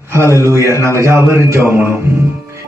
ஹalleluya. நாங்க யாவரும் ஜெபம் பண்ணுவோம்.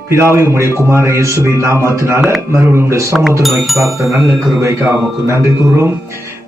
பிதாவே, உம்முடைய குமார இயேசுவின் நாமத்தினால மறுபடியும் உங்களுடைய சமூகத்தை நோக்கி பார்த்த நல்ல கிருபைக்காக உமக்கு நன்றி கூறுவோம்.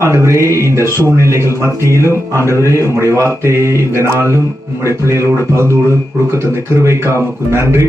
ஆண்டவரே, இந்த சூழ்நிலைகள் மத்தியிலும் ஆண்டவரே உம்முடைய வார்த்தையை இந்த நாளும் உம்முடைய பிள்ளைகளோடு பகிர்ந்து கொடுக்க தந்த கிருபைக்காக உமக்கு நன்றி.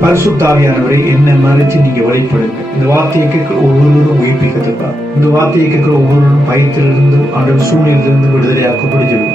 பரிசுத்த ஆவியானவரே, என்ன மறைச்சு நீங்க வெளிப்படுங்க. இந்த வார்த்தையை கேட்க ஒவ்வொருவரும் உயிர்ப்பிக்கிறதுக்கா, இந்த வார்த்தையை கேட்கிற ஒவ்வொருவரும் பயத்திலிருந்து ஆண்டவர் சூழ்நிலையிலிருந்து விடுதலையாக்கப்படுகிறது.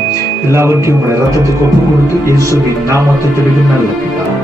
எல்லாவற்றையும் உங்களுடைய ரத்தத்துக்கு ஒப்பு கொடுத்து இயேசுவின் நாமத்தை தெரிவிக்கும் நல்ல பிதாவே.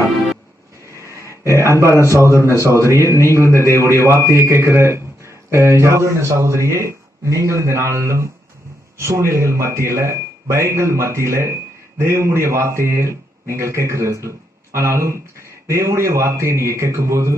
ஆமென். அன்பான சகோதரன சகோதரியே, நீங்கள் இந்த தேவனுடைய வார்த்தையை கேட்கிற சகோதரன சகோதரியே, நீங்கள் இந்த நாளிலும் சூழ்நிலைகள் மத்தியில, பயங்கள் மத்தியில தேவனுடைய வார்த்தையை நீங்கள் கேட்கிறீர்கள். ஆனாலும் தேவனுடைய வார்த்தையை நீங்க கேட்கும்போது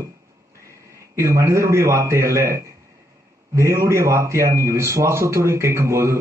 இது மனிதனுடைய வார்த்தை அல்ல, தேவனுடைய வார்த்தையா நீங்க விசுவாசத்தோடு கேட்கும்போது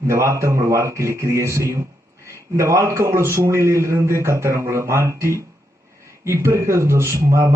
இந்த வார்த்தை உங்களோட வாழ்க்கையில கிரியை செய்யும். இந்த வாழ்க்கை உங்களோட சூழ்நிலையிலிருந்து கர்த்தர் உங்களை மாற்றி இப்ப இருக்கிற இந்த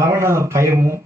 மரண பயமும்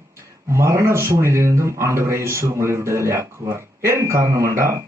மரண சூழ்நிலையிலிருந்தும் ஆண்டவரை இயேசு உங்களை விடுதலை ஆக்குவார். ஏன் காரணம் என்றால்,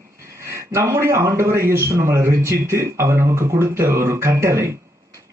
நம்முடைய ஆண்டவரை இயேசு நம்மளை ரட்சித்து அவர் நமக்கு கொடுத்த ஒரு கட்டளை.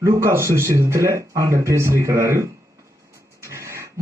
லூக்கா சுவிசேஷத்துல ஆண்டவர் பேசியிருக்கிறாரு.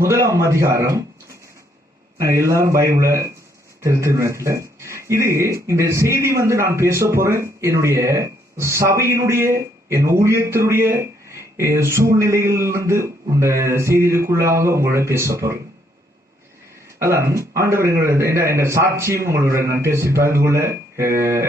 1ஆம் அதிகாரம், எல்லாரும் பைபிள திருத்திருநத்துல இது இந்த செய்தி நான் பேச போறேன். என்னுடைய சபையினுடைய என் ஊழியத்தினுடைய சூழ்நிலையிலிருந்து இந்த செய்திகளுக்குள்ளாக உங்களோட பேச போறேன். அதான் ஆண்டவர் எங்களோட சாட்சியும் உங்களோட நான் பேசி பகிர்ந்து கொள்ள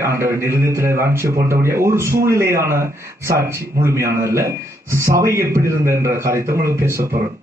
ஆண்டவர் நிறுவனத்துல வாஞ்சிய போட்டபடியா ஒரு சூழ்நிலையான சாட்சி, முழுமையானதல்ல, சபை எப்படி இருந்த என்ற காரியத்தை உங்களுக்கு பேச போறேன்.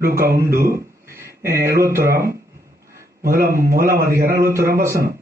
லூக்கா 1:71 அதிகாரம் 71 வசனம்.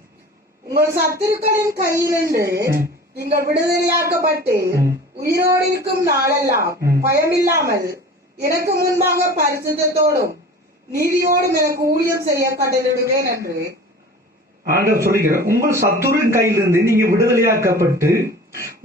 உங்கள் சத்துருக்களின் கையிலிருந்து நீங்கள் விடுதலையாக்கப்பட்டு உயிரோடு இருக்கும் நாளெல்லாம் பயமில்லாமல் எனக்கு முன்பாக பரிசுத்தத்தோடும் நீதியோடும் எனக்கு ஊழியம் செய்ய கட்டளையிடுவேன் என்று ஆண்டவர் சொல்லுகிறார். உங்கள் சத்துருவின் கையிலிருந்து நீங்க விடுதலையாக்கப்பட்டு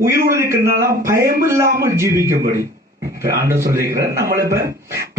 உயிரோடு இருக்கிறனால பயமில்லாமல் ஜீவிக்கும்படி ஆண்டவர் சொல்லியிருக்கிறார். நம்மள இப்ப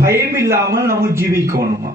பயமில்லாமல் நம்ம ஜீவிக்கணுமா?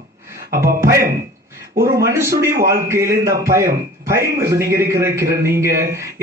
அப்ப பயம் ஒரு மனுஷனுடைய வாழ்க்கையில இந்த பயம் இப்ப நீங்க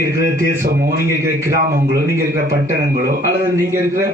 இருக்கிற தேசமோ, நீங்க இருக்கிற கிராமங்களோ, நீங்க இருக்கிற பட்டணங்களோ, அல்லது நீங்க இருக்கிற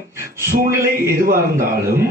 சூழ்நிலை எதுவா இருந்தாலும்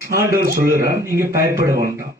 ஆண்டவர் சொல்லுறார், நீங்க பயப்பட வேண்டாம்.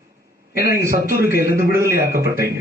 ஏன்னா நீங்க சத்துரு கையிலிருந்து விடுதலையாக்கப்பட்டீங்க.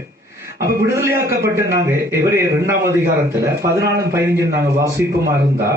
அப்ப விடுதலையாக்கப்பட்ட நாங்க எபிரேயர் 2ஆம் அதிகாரத்துல 14-15 நாங்க வாசிப்போமா இருந்தா,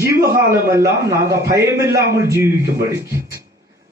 ஜீவகாலம் எல்லாம் நாங்க பயமில்லாமல் ஜீவிக்கும்படி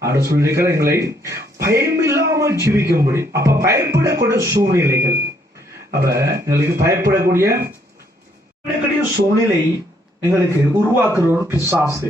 ஆண்டு சொல்லியிருக்கிற எங்களை பயமில்லாமல் ஜீவிக்கும்படி. அப்ப பயப்படக்கூடிய சூழ்நிலைகள், அப்ப எங்களுக்கு பயப்படக்கூடிய சூழ்நிலை எங்களுக்கு உருவாக்குற ஒரு பிசாசு.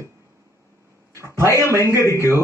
பயம் எங்க இருக்கோ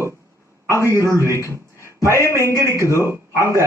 அங்க இருள் இருக்கும். பயம் எங்க இருக்குதோ அங்க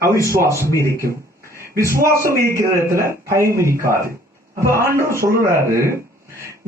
அவிசுவாசம் இருக்கும். விசுவாசம் இருக்கிற இடத்துல பயம் இருக்காது. அப்ப ஆண்டவர் சொல்றாரு,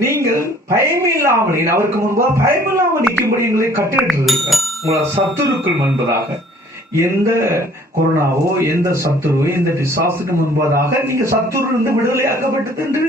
நீங்கள் பயமில்லாமல் அவருக்கு முன்பாக பயமில்லாமல் நிற்கும்படி எங்களை கட்டிட்டு இருக்கிறார். உங்களோட சத்துருக்கள் முன்பதாக எந்த கொரோனாவோ, எந்த சத்துருவோ, எந்த பிசாசுக்கு முன்பதாக நீங்க சத்துரு இருந்து விடுதலையாக்கப்பட்டது என்று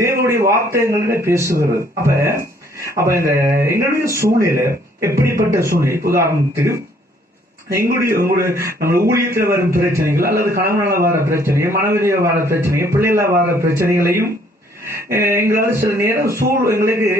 தேவனுடைய வார்த்தை எங்களிடம் பேசுகிறது. அப்ப இந்த எங்களுடைய சூழ்நிலை எப்படிப்பட்ட சூழ்நிலை? உதாரணத்துக்கு நம்ம ஊழியத்தில் வரும் பிரச்சனைகள், அல்லது கணவனால வர பிரச்சனைகள், மனைவியில வர பிரச்சனைகள், பிள்ளைகளால் வர பிரச்சனைகளையும் எங்களால் சில நேரம் எங்களுக்கு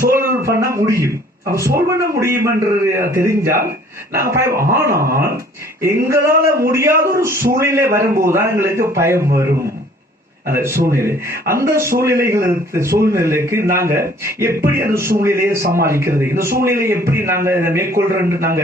சோல்வ் பண்ண முடியும். அப்ப சோல்வ் பண்ண முடியும் என்று தெரிஞ்சால் நாங்க பயம். ஆனால் எங்களால முடியாத ஒரு சூழ்நிலை வரும்போதுதான் எங்களுக்கு பயம் வரும். அந்த சூழ்நிலைக்கு நாங்க எப்படி அந்த சூழ்நிலையை சமாளிக்கிறது, இந்த சூழ்நிலையை எப்படி நாங்க மேற்கொள்றோம் நாங்க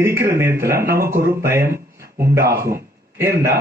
இருக்கிற நேரத்துல நமக்கு ஒரு பயம் உண்டாகும். ஏன்னா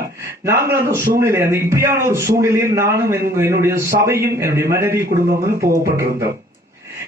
நாங்கள் அந்த சூழ்நிலை, அந்த இப்படியான ஒரு சூழ்நிலையில் நானும் என்னுடைய சபையும் என்னுடைய மனைவி குடும்பங்களும் போகப்பட்டிருந்தோம்.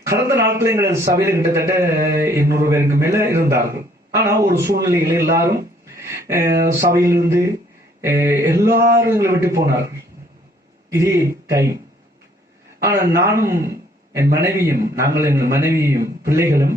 கடந்த நாட்கள் எங்களது சபையில கிட்டத்தட்ட 800 பேருக்கு மேல இருந்தார்கள். ஆனா ஒரு சூழ்நிலையில எல்லாரும் சபையிலிருந்து எல்லாரும் எங்களை விட்டு போனார்கள் இதே டைம். ஆனா நானும் என் மனைவியும், எங்கள் மனைவியும் பிள்ளைகளும்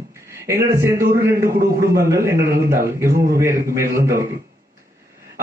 எங்களோட சேர்ந்து ஒரு 2 குடும்பங்கள் எங்கள் இருந்தார்கள். 200 பேருக்கு மேல் இருந்தவர்கள்.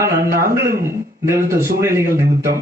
ஆனா நாங்களும் இந்த சூழ்நிலைகள் நிமித்தம்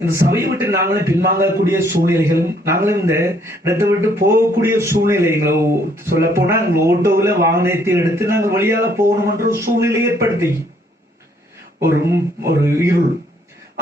இந்த சபையை விட்டு நாங்களும் பின்வாங்கக்கூடிய சூழ்நிலைகளும், நாங்களும் இந்த இடத்தை விட்டு போகக்கூடிய சூழ்நிலை, எங்களை சொல்ல போனா எங்களை ஓட்டோவில் வாகனத்தை எடுத்து நாங்கள் வழியால போகணும் என்ற சூழ்நிலை ஏற்படுத்தி ஒரு ஒரு இருள்.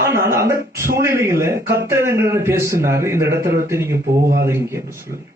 ஆனால் அந்த சூழ்நிலையில கர்த்தர் பேசினாரு, இந்த இடத்துல வந்து நீங்க போகாதீங்க என்று சொல்லி.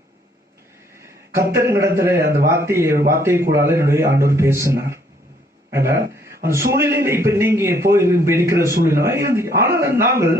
கர்த்தர் இடத்துல அந்த வார்த்தையை கூடால என்னுடைய ஆண்டவர் பேசினார். அந்த சூழ்நிலையில இப்ப நீங்க போய் இருக்கிற சூழ்நிலை. ஆனால் நாங்கள்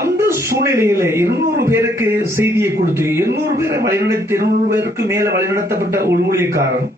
அந்த சூழ்நிலையில 200 பேருக்கு செய்தியை கொடுத்து 200 பேரை வழிநடத்தி 200 பேருக்கு மேல வழிநடத்தப்பட்ட ஒரு ஊழியக்காரன்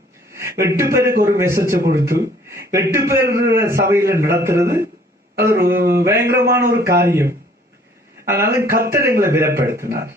8 பேருக்கு ஒரு மெசேஜ் கொடுத்து 8 பேர் சபையில நடத்துறது அது ஒரு பயங்கரமான ஒரு காரியம். அதனால கர்த்தர் எங்களை விலப்படுத்தினார்.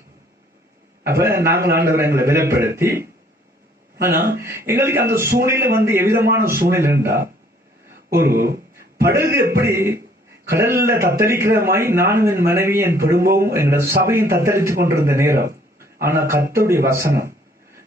அப்ப நாங்கள் ஆண்டவர் எங்களை விலப்படுத்தி, ஆனா எங்களுக்கு அந்த சூழ்நிலை வந்து எவ்விதமான சூழ்நிலை என்றா, ஒரு படகு எப்படி கடல்ல தத்தளிக்கிற மாதிரி நானும் என் மனைவி என் குடும்பமும் எங்களோட சபையும் தத்தளித்துக் கொண்டிருந்த நேரம். ஆனா கர்த்தருடைய வசனம்,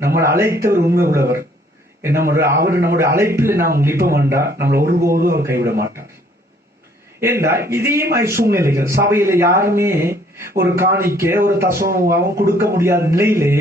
நம்மளை அழைத்தவர் உண்மை உள்ளவர், அவர் நம்முடைய அழைப்பில் நாம் நிற்ப வேண்டாம், நம்மளை ஒருபோதும் அவர் கைவிட மாட்டார் என்றால் இதேமாய் சூழ்நிலைகள் சபையில யாருமே ஒரு காணிக்க ஒரு தசமாவும் கொடுக்க முடியாத நிலையிலே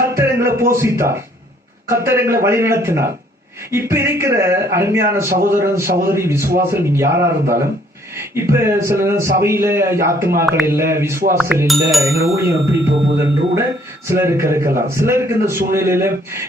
கர்த்தர் எங்களை போஷித்தார், கர்த்தர் எங்களை வழி நடத்தினார். இப்ப இருக்கிற அருமையான சகோதரன் சகோதரி விசுவாசம் நீங்க யாரா இருந்தாலும், இப்ப சில சபையில ஆத்துமாக்கள் இல்ல, விசுவாசம் இல்ல, எங்க ஊழியம் எப்படி போகுது என்று கூட சிலருக்கு இருக்கலாம். சிலருக்கு இந்த சூழ்நிலையில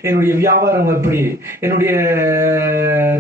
என்னுடைய வியாபாரம் எப்படி, என்னுடைய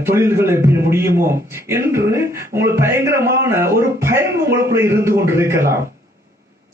தொழில்கள் எப்படி முடியுமோ என்று உங்களுக்கு பயங்கரமான ஒரு பயம் உங்களுக்குள்ள இருந்து கொண்டிருக்கலாம்.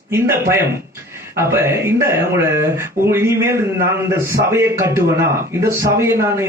இந்த பயம் அப்ப இந்த இனிமேல் நான் இந்த சபையை கட்டுவேனா, இந்த சபையை நான்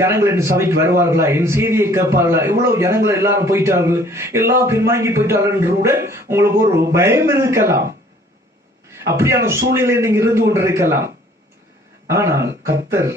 ஜனங்கள் இந்த சபைக்கு வருவார்களா, என் செய்தியை கேட்பார்களா, இவ்வளவு ஜனங்கள் எல்லாரும் போயிட்டார்கள், எல்லாம் பின்வாங்கி போயிட்டார்கள் என்று கூட உங்களுக்கு ஒரு பயம் இருக்கலாம். அப்படியான சூழ்நிலை நீங்க இருந்து கொண்டிருக்கலாம். ஆனால் கர்த்தர்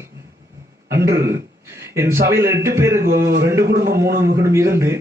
அன்று என் சபையில 8 பேருக்கு 2 குடும்பம் 3 குடும்பம் இருந்து,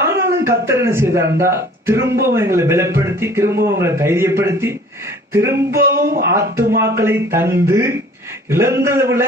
ஆனாலும் கர்த்தர் என்ன செய்தார்டா, திரும்பவும் எங்களை பலப்படுத்தி, திரும்பவும் எங்களை தைரியப்படுத்தி, திரும்பவும் ஆத்துமாக்களை தந்து, இழந்ததை விட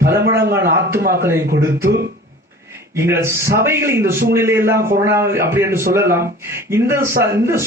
பல மடங்கான ஆத்துமாக்களை கொடுத்து, எங்கள் சபைகள் இந்த சூழ்நிலையெல்லாம் கொரோனா அப்படி என்று சொல்லலாம். இந்த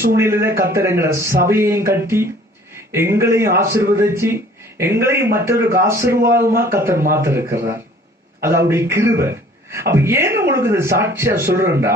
சூழ்நிலையில கர்த்தர் எங்களை சபையையும் கட்டி எங்களையும் ஆசீர்வதிச்சு எங்களையும் மற்றவருக்கு ஆசீர்வாதமா கர்த்தர் மாத்த இருக்கிறார். அது அவருடைய கிருபை. அப்ப ஏன் உங்களுக்கு இந்த சாட்சியா சொல்றேன்டா,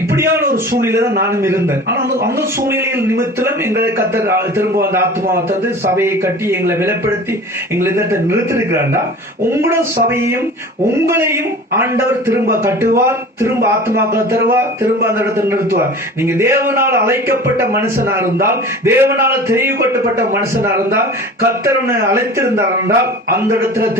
இப்படியான ஒரு சூழ்நிலை தான் நானும் இருந்தேன். ஆனால் அந்த சூழ்நிலையில் நிமித்தம் எங்களை கர்த்தர் திரும்ப அந்த ஆத்மாவை தந்து சபையை கட்டி எங்களை விலப்படுத்தி எங்களை இந்த நிறுத்திருக்கிறாண்டா, உங்களோட சபையையும் உங்களையும் ஆண்டவர் திரும்ப கட்டுவார், திரும்ப ஆத்மாக்களை தருவார், திரும்ப அந்த இடத்தை நிறுத்துவார். நீங்க தேவனால் அழைக்கப்பட்ட மனுஷனா இருந்தால், தேவனால் தெளிவுபட்டப்பட்ட மனுஷனா இருந்தால், கர்த்தரனை அழைத்திருந்தார் என்றால் அந்த இடத்துல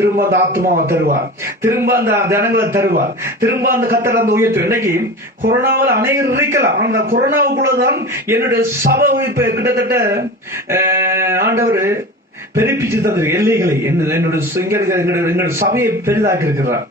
திரும்ப அந்த ஆத்மாவை தருவார், திரும்ப அந்த ஜனங்களை தருவார், திரும்ப அந்த கர்த்தர் அந்த உயர்த்து. இன்னைக்கு கொரோனாவில் அநேகர் இருக்கலாம். அந்த கொரோனாவுக்குள்ளதான் என்னுடைய சபை இப்ப கிட்டத்தட்ட ஆண்டவர் பெருப்பிச்சு தந்திரு எல்லைகளை, என்னுடைய சபையை பெரிதாக்கி இருக்கிறார்.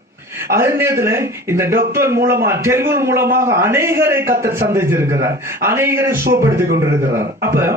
அதே நேரத்தில் இந்த டாக்டர் மூலமா டெலிபோன் மூலமாக அநேகரை கர்த்தர் சந்திச்சிருக்கிறார், அநேகரை சுகப்படுத்திக் கொண்டிருக்கிறார். அப்ப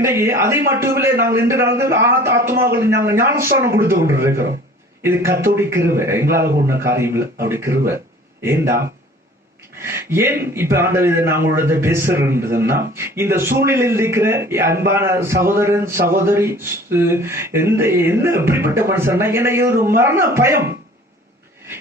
இன்னைக்கு அதை மட்டுமே நாங்கள் இன்று நாங்கள் ஆத்மாக்கள் நாங்கள் ஞானஸ்தானம் கொடுத்து கொண்டிருக்கிறோம். இது கர்த்தருடைய கிருபை, எங்களால் ஒண்ணு காரியம் இல்லை, அவருடைய கிருபை. ஏண்டா ஏன் இப்ப ஆண்டவர் இதை நான் உங்களோட பேசுறேன்னா, இந்த சூழ்நிலையில் இருக்கிற அன்பான சகோதரன் சகோதரி என்ன எப்படிப்பட்ட மனுஷன்னா, எனக்கு ஒரு மரண பயம்.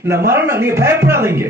இந்த மரணம் நீங்க பயப்படாதீங்க.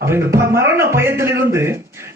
அப்ப இந்த மரண பயத்திலிருந்து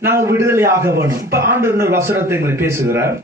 நாங்கள் விடுதலை ஆக வேணும். இப்ப ஆண்டவர் வசனத்தை எங்களை பேசுகிறார்.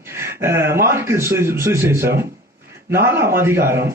மார்க்கு சுவிசேஷம் 4ஆம் அதிகாரம்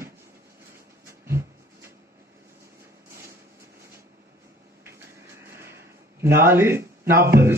4:40.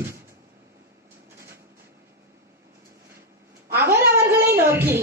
அவர் அவர்களை நோக்கி,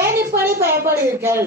ஏன் இப்படி பயப்படுகிறீர்கள்,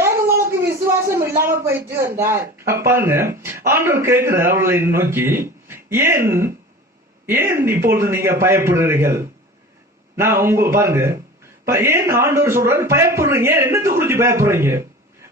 ஏன் உங்களுக்கு விசுவாசம் இல்லாம போயிட்டு என்றார். பாருங்க, ஆண்டவர் கேட்கிற அவர்களை நோக்கி, ஏன் ஏன் இப்பொழுது நீங்க பயப்படுறீர்கள். நான் உங்க பாருங்க, ஏன் ஆண்டவர் சொல்றாரு பயப்படுறீங்க, ஏன் என்னத்தை குறிச்சு பயப்படுறீங்க?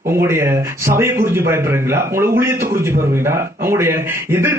உங்களுடைய சபையை குறித்து பயப்படுறீங்களா, உங்களுடைய ஊழியத்தை குறித்து பயப்படுறீங்களா, உங்களுடைய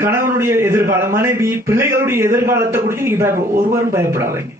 கணவனுடைய எதிர்காலம், மனைவி பிள்ளைகளுடைய எதிர்காலத்தை குறித்து நீங்க ஒருவரும் பயப்படாதீங்க.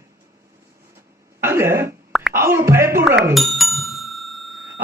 அங்க அவங்க பயப்படுறாங்க.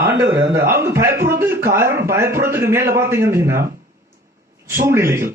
ஆண்டவர் அந்த அவங்க பயப்படுறதுக்கு காரணம், பயப்படுறதுக்கு மேல பாத்தீங்கன்னா சூழ்நிலைகள்.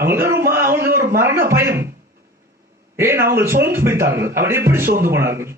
அவங்களுக்கு ஒரு மரண பயம். ஏன் அவங்க சோர்ந்து போய்த்தார்கள். அவர் எப்படி சோர்ந்து போனார்கள்?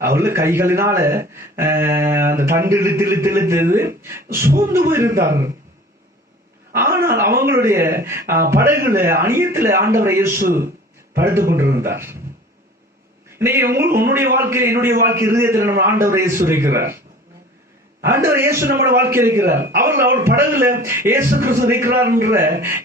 அவர்கள் கைகளினால அந்த தண்டு இழுத்து சோர்ந்து போயிருந்தார்கள். அவங்களுடைய படகுல அணியத்துல ஆண்டவர் இயேசு படுத்துக் கொண்டிருந்தார். இன்னைக்கு உன்னுடைய வாழ்க்கையில் என்னுடைய வாழ்க்கை இருதயத்தில் நம்ம ஆண்டவர் இயேசு இருக்கிறார். ஆண்டவர் இயேசு நம்முடைய வாழ்க்கை இருக்கிறார். அவர் படகுல இயேசு கிறிஸ்து இருக்கிறார் என்ற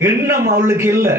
எண்ணம் அவளுக்கு இல்லை.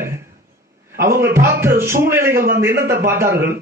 அவங்க பார்த்த சூழ்நிலைகள் என்னத்தை பார்த்தார்கள்?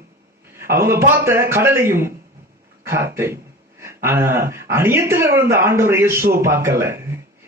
அவங்க பார்த்த கடலையும் காத்தையும். அநியத்தில் இருந்த ஆண்டவர் இயேசுவை பார்க்கல.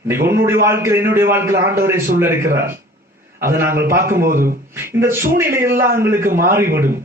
இன்னைக்கு உன்னுடைய வாழ்க்கையில் என்னுடைய வாழ்க்கையில் ஆண்டவர் இயேசு உள்ள இருக்கிறார். அதை நாங்கள் பார்க்கும்போது இந்த சூழ்நிலை எல்லாம் எங்களுக்கு மாறிவிடும்.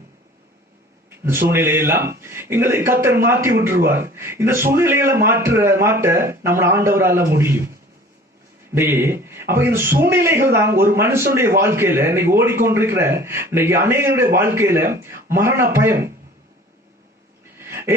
இந்த சூழ்நிலையெல்லாம் எங்களை கர்த்தர் மாற்றி விட்டுருவார். இந்த சூழ்நிலையில மாற்ற நம்ம ஆண்டவரால முடியும். அப்ப இந்த சூழ்நிலைகள் தான் ஒரு மனுஷனுடைய வாழ்க்கையில இன்னைக்கு ஓடிக்கொண்டிருக்கிற இன்னைக்கு அநேகருடைய வாழ்க்கையில மரண பயம்.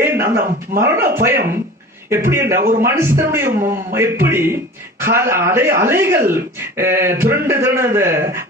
ஏன் அந்த மரண பயம் எப்படி என்ற ஒரு மனுஷனுடைய எப்படி அலைகள் திரண்ட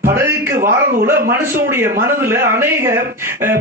படகுக்கு வாரதுல மனுஷனுடைய மனதுல அநேக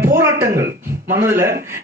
போராட்டங்கள். மனதுல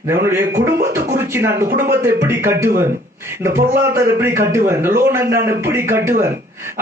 என்னுடைய குடும்பத்தை குறிச்சு நான் இந்த குடும்பத்தை எப்படி கட்டுவேன், இந்த பொருளாதாரத்தை எப்படி கட்டுவேன், இந்த லோனை நான் எப்படி கட்டுவேன்,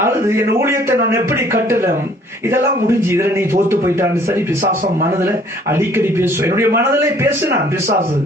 அல்லது என் ஊழியத்தை நான் எப்படி கட்டலாம், இதெல்லாம் முடிஞ்சு இதுல நீ தோத்து போயிட்டான்னு சரி பிசாசம் மனதுல அடிக்கடி பேசுவேன். என்னுடைய மனதிலே பேசினான் பிசாசு.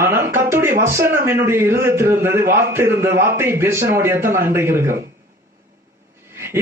ஆனால் கர்த்தருடைய வசனம் என்னுடைய இருதயத்தில் இருந்தது, வார்த்தை இருந்தது. வார்த்தையை பேசினோடையத்தான் நான் இன்றைக்கு இருக்கிறேன்.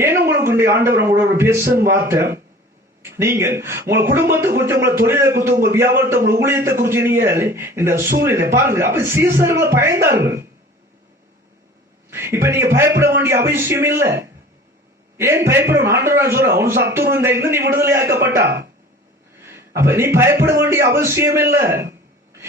ஏன் உங்களுக்கு ஆண்டவர் உங்களோட பேசும் வார்த்தை? நீங்க உங்க குடும்பத்தை குறித்து, உங்களை தொழிலை குறித்து, உங்க வியாபாரத்தை, உங்க ஊழியத்தை குறித்து நீங்க இந்த சூழ்நிலை பாருங்க. அப்ப சீசர்கள் பயந்தார்கள். இப்ப நீங்க பயப்பட வேண்டிய அவசியம் இல்லை. ஏன் பயப்படணும்? ஆண்டவர் சொல்ற உன் சத்துரு இந்த இன்னும் நீ விடுதலை ஆக்கப்பட்டா. அப்ப நீ பயப்பட வேண்டிய அவசியம் இல்லை.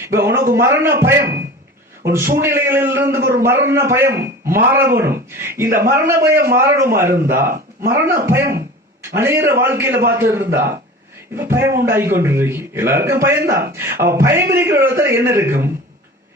இப்ப உனக்கு மரண பயம், ஒரு சூழ்நிலைகளிலிருந்து ஒரு மரண பயம் மாற வேணும். இந்த மரண பயம் மாறணுமா இருந்தா, மரண பயம் அநேக வாழ்க்கையில பார்த்து இருந்தா இப்ப பயம் உண்டாகி கொண்டிருக்கு. எல்லாருக்கும் பயம்தான். அவ பயம் இருக்கிற இடத்துல என்ன இருக்கும்?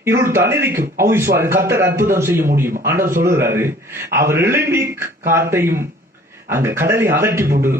இருள் தான் இருக்கும். அவிசுவாசம் கர்த்தர் அற்புதம் செய்ய முடியும். ஆண்டவர் சொல்லுகிறாரு, அவர் எழும்பி காத்தையும் அங்க கடலையும் அதட்டி போட்டு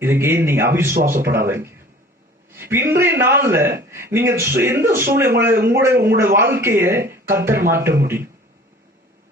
இதுக்கு ஏன் நீங்க அவிசுவாசப்படாதீங்க. இன்றைய நாள்ல நீங்க எந்த சூழ்நிலை உங்களுடைய வாழ்க்கையை கர்த்தர் மாற்ற முடியும்.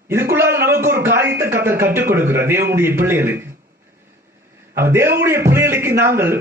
இதுக்குள்ளால நமக்கு ஒரு காரியத்தை கர்த்தர் கற்றுக் கொடுக்கிறார் தேவனுடைய பிள்ளைகளுக்கு. தேவனுடைய பிள்ளைகளுக்கு நாங்கள்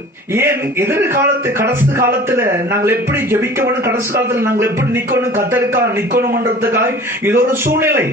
ஏன் எதிர்காலத்து கடைசி காலத்துல நாங்கள் எப்படி ஜெபிக்க வேண்டும், கடைசி காலத்துல நாங்கள் எப்படி நிக்கணும், கர்த்தருக்காக நிக்கணும்ன்றதுக்காக இது ஒரு சூழ்நிலை.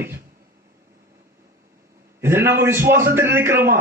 இதில் நம்ம விசுவாசத்தில் இருக்கிறோமா?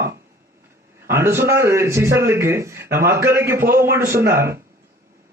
ஆண்டு சொன்னார் சீசர்களுக்கு நம்ம அக்கறைக்கு போவோம்னு சொன்னார்.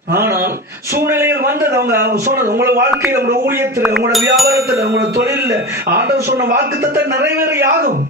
ஆனால் சூழ்நிலையில் வந்தது அவங்க சொன்னது உங்களோட வாழ்க்கையில, உங்களோட ஊழியத்துல, உங்களோட வியாபாரத்துல, உங்களோட தொழில ஆண்டவர் சொன்ன வாக்குத்தத்தை நிறைவேற ஆகும்.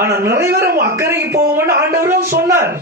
ஆனா நிறைவேறும் அக்கறைக்கு போவோம்னு ஆண்டவர் சொன்னார்.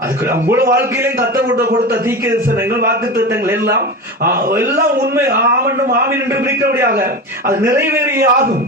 அதுக்கு உங்களோட வாழ்க்கையிலும் கர்த்தர் கொடுத்த தீர்க்கதரிசனங்கள் வாக்குத்தத்தங்கள் எல்லாம் உண்மை ஆமன்னும் ஆமீன் என்று இருக்கிறபடியாக அது நிறைவேறியே ஆகும்.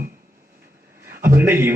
அப்ப இன்னைக்கு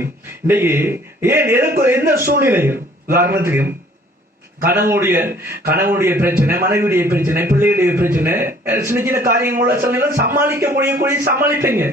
ஏன் எதற்கு எந்த சூழ்நிலையில், உதாரணத்துக்கு கணவனுடைய பிரச்சனை, மனைவியுடைய பிரச்சனை, பிள்ளைகளுடைய பிரச்சனை, சின்ன சின்ன காரியங்களோட சில சமாளிக்க முடியக்கூடிய சமாளிப்பீங்க.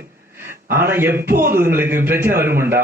ஆனா எப்போது உங்களுக்கு பிரச்சனை வரும்டா,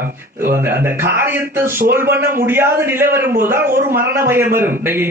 அந்த காரியத்தை சோல்வ் பண்ண முடியாத நிலை வரும்போதுதான் ஒரு மரண பயம் வரும். இன்னைக்கு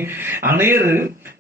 அநேகர்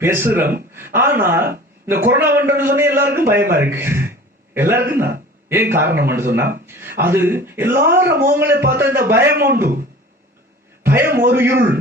பேசுறோம். ஆனா இந்த கொரோனா வந்து சொன்னா எல்லாருக்கும் பயமா இருக்கு. எல்லாருக்கும் தான். ஏன் காரணம் சொன்னா அது எல்லாரும் முகங்களை பார்த்தா இந்த பயம் உண்டு. பயம் ஒரு இருள்.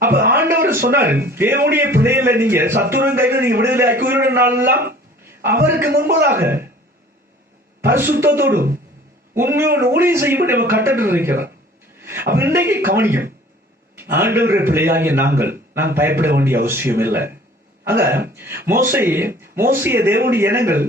அப்ப ஆண்டவர் சொன்னாரு, தேவனுடைய பிள்ளைகளை நீங்க சத்துருவின் கையில் நீங்க விடுதலை ஆக்கி நாளெல்லாம் அவருக்கு முன்பதாக பரிசுத்தத்தோடு உண்மையோடு ஊழியம் செய்யும்படி அவர் கட்டளை இருக்கிறார். அப்ப இன்றைக்கு கவனிக்கும், ஆண்டவருடைய பிள்ளையாகிய நாங்கள் பயப்பட வேண்டிய அவசியம் இல்லை. அங்க மோசைய தேவனுடைய இனங்கள்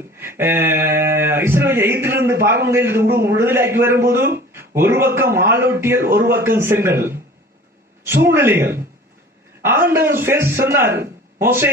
இஸ்ரவேல் எகிப்திலிருந்து பார்வங்களிலிருந்து விடுதலையாக்கி வரும்போது ஒரு பக்கம் ஆளோட்டியல், ஒரு பக்கம் செங்கல் சூழ்நிலைகள். ஆண்டவர் சொன்னார், மோசே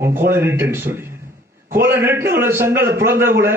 உன் கோலை நீட்டுன்னு சொல்லி, கோலை நீட்டு செங்கல் பிறந்த கூட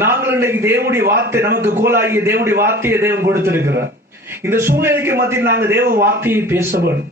நாங்கள் இன்னைக்கு தேவனுடைய வார்த்தை, நமக்கு கோலாகிய தேவனுடைய வார்த்தையை தேவன் கொடுத்திருக்கிறார். இந்த சூழ்நிலைக்கு மத்தியில் நாங்கள் தேவ வார்த்தையை பேச வேண்டும்.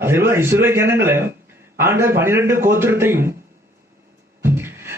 அதே இஸ்ரவேல் ஜனங்களை ஆண்டவர் 12 கோத்திரத்தையும்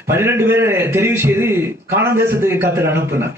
12 பேரை தெரிவு செய்து கானான் தேசத்துக்கு கர்த்தர் அனுப்பினார்.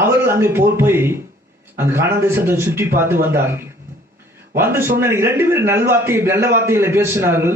அவர்கள் அங்கே போய் அங்க கானான் தேசத்தை சுற்றி பார்த்து வந்தார்கள். வந்து சொன்ன 2 பேர் நல்ல வார்த்தைகளை பேசினார்கள்.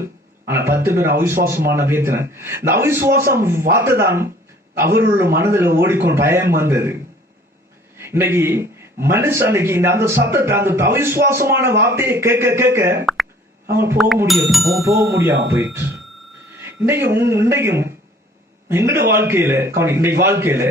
ஆனா 10 பேர் அவிசுவாசமான பேசினார். இந்த அவிசுவாசம் வார்த்தை தான் அவர்களுடைய மனதில் ஓடிக்கொண்டு பயம் வந்தது. இன்னைக்கு மனுஷன் அன்னைக்கு அந்த சத்தத்தை, அந்த அவிசுவாசமான வார்த்தையை கேட்க கேட்க அவங்க போக முடியாம போயிட்டு இன்னைக்கும் எங்கட வாழ்க்கையில இன்னைக்கு வாழ்க்கையில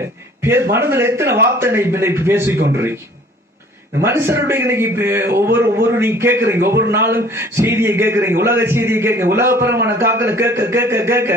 மனதில் எத்தனை வார்த்தை பேசிக் கொண்டிருக்கு. மனுஷருடைய இன்னைக்கு ஒவ்வொரு நீங்க கேட்கறீங்க, ஒவ்வொரு நாளும் செய்தியை கேட்கறீங்க, உலக செய்தியை கேட்க, உலகப்பரமான காக்கல கேட்க கேட்க கேட்க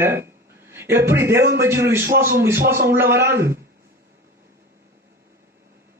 எப்படி தேவன் பற்றி விசுவாசம் உள்ள வராது.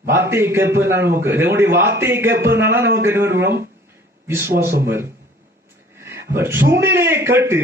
வார்த்தையை கேட்பதுனால நமக்கு, தேவனுடைய வார்த்தையை கேட்பதுனால நமக்கு என்ன வரும்? விசுவாசம் வரும். சூழ்நிலையை கேட்டு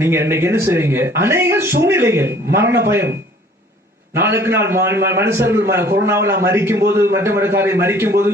நீங்க இன்னைக்கு என்ன செய்றீங்க? அநேக சூழ்நிலைகள், மரண பயம், நாளுக்கு நாள் மனுஷர்கள் கொரோனாவில் மறிக்கும் போது, மற்ற காரியம் மறிக்கும் போது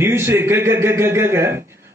நியூஸ் கேட்க கேட்க கேட்க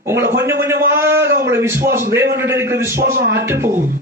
உங்களை கொஞ்சம் கொஞ்சமாக உங்களை விசுவாசம், தேவனிடம் இருக்கிற விசுவாசம் அற்று போகுது.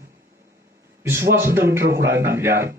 விசுவாசத்தை விட்டுறக்கூடாது. நாம் யாரும்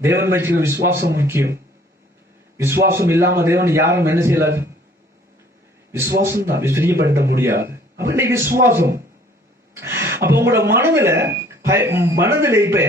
தேவன் வச்சுக்கிற விசுவாசம் முக்கியம். விசுவாசம் இல்லாம தேவன் யாரும் என்ன செய்யலாது? விசுவாசம் தான் தெரியப்படுத்த முடியாது. அப்ப இன்னைக்கு விசுவாசம், அப்ப உங்களோட மனதுல இப்ப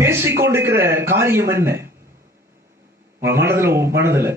பேசிக்கொண்டிருக்கிற காரியம் என்ன? மனதுல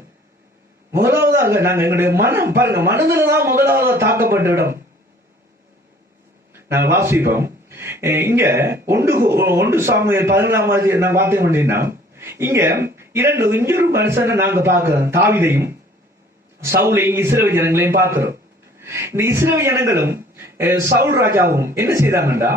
முதலாவதாக நாங்க எங்களுடைய மனம் பாருங்க, மனதுல தான் முதலாவதாக தாக்கப்பட்ட இடம். நாங்க வாசிப்போம் இங்க 1 சாமுவேல் 14 நான் பார்த்தேன் அப்படின்னா, இங்க இன்னொரு மனுஷனை நாங்க பார்க்கிறோம். தாவீதையும் சவுலையும் இஸ்ரவேல் ஜனங்களையும் பார்க்கிறோம். இந்த இஸ்ரவேல் ஜனங்களும் சவுல் ராஜாவும் என்ன செய்தாங்கண்டா,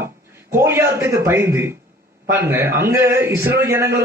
கோலியாத்துக்கு பயந்து பாருங்க, அங்க இஸ்ரவேல் ஜனங்கள்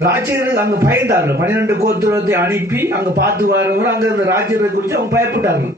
ராஜ்யர்கள் அங்க பயந்தார்கள். 12 கோத்திரத்தை அனுப்பி அங்க பார்த்து வரவங்க அங்க இருந்த ராஜ்யத்தை குறித்து அவங்க பயப்பட்டார்கள்.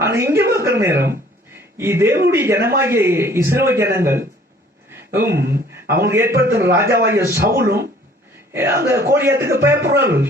ஆனா இங்க பார்க்கிற நேரம் தேவனுடைய ஜனமாகிய இஸ்ரவேல் ஜனங்கள் அவங்களுக்கு ஏற்படுத்தின ராஜாவாகிய சவுலும் அங்க கோலியாத்துக்கு பயப்படுறார்கள்.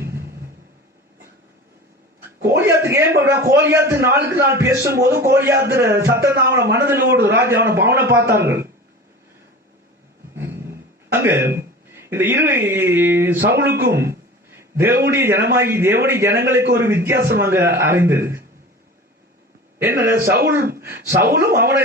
கோலியாத்துக்கு ஏன் பண்றா? கோலியாத்து நாளுக்கு நாள் பேசும்போது கோலியாத்து சத்தத்தை அவன மனதில் ஓடு. ராஜா அவனை பார்த்தார்கள். அங்க இந்த சவுலுக்கும் தேவனுடைய ஜனங்களுக்கு ஒரு வித்தியாசம் அங்க அறிந்தது. என்ன? சவுலும் அவனை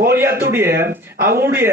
கோலியாத்துடைய அவனுடைய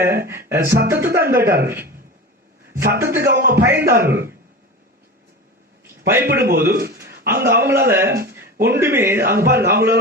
சத்தத்தை தான் கேட்டார்கள். சத்தத்துக்கு அவங்க பயந்தார்கள். பயப்படும் போது அங்க அவங்களால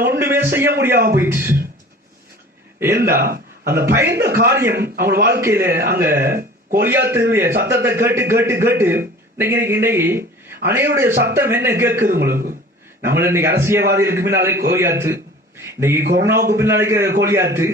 ஒன்றுமே செய்ய முடியாம போயிட்டு. ஏன்னா அந்த பயந்த காரியம் அவங்க வாழ்க்கையில அங்க கோலியாத்துடைய சத்தத்தை கேட்டு கேட்டு கேட்டு இன்னைக்கு அனைவருடைய சத்தம் என்ன கேட்குது உங்களுக்கு? நம்ம இன்னைக்கு அரசியல்வாதிகளுக்கு பின்னாலே கோலியாத்து, இன்னைக்கு கொரோனாவுக்கு பின்னாலே கோலியாத்து,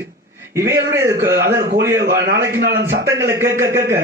இவைகளுடைய நாளைக்கு நாள் அந்த சத்தங்களை கேட்க கேட்க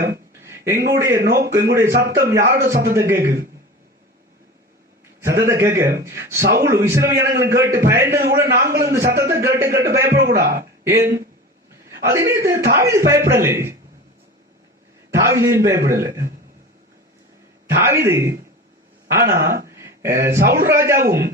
எங்களுடைய சத்தம் யாரோட சத்தத்தை கேட்குது? சத்தத்தை கேட்க சவுல் இஸ்ரவேல் ஜனங்களும் கேட்டு பயந்தது கூட நாங்களும் இந்த சத்தத்தை கேட்டு கேட்டு பயப்படக்கூடாது. ஏன்? அதுவே தாவீது பயப்படலை. தாவீது ஆனா சவுல் ராஜாவும்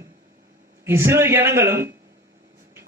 இஸ்ரவேல் ஜனங்களும்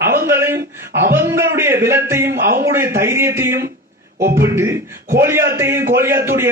அவங்களுடைய பலத்தையும் அவங்களுடைய தைரியத்தையும் ஒப்பிட்டு கோலியாத்துடைய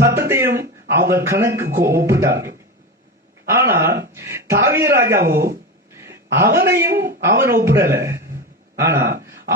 சத்தத்தையும் அவங்க கணக்கு ஒப்பிட்டார்கள். ஆனா தாவீது ராஜாவோ அவன் ஒப்பிடல. ஆனா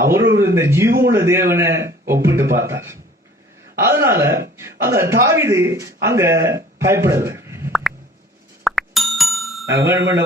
அவரோட இந்த ஜீவனுள்ள தேவனை ஒப்பிட்டு பார்த்தார். அதனால அங்க தாவீது அங்க பயப்படல.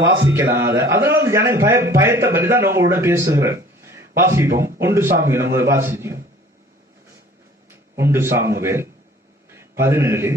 வாசிக்கலாம். அதனால ஜனங்க பயத்தை பற்றி தான் நம்மளோட பேசுகிறேன். வாசிப்போம். 1 சாமுவேல் நம்ம வாசிச்சோம். 1 சாமுவேல் 17:11.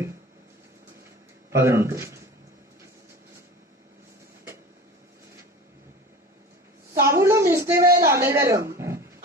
சவுலும் இஸ்ரவேல் அனைவரும்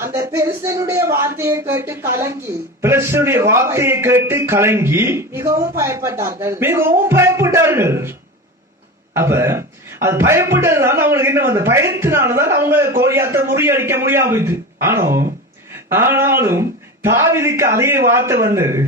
அந்த பெலிஸ்தனுடைய வார்த்தையை கேட்டு கலங்கி மிகவும் பயப்பட்டார்கள். அப்ப அது பயப்பட்டதுனால அவங்களுக்கு என்ன வந்த பயத்தினாலதான் அவங்க கோலியாத்தை முறியடிக்க முடியாம போயிட்டு. ஆனாலும் தாவீதுக்கு அதே வார்த்தை வந்தது.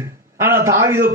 ஆனா தாவீதோ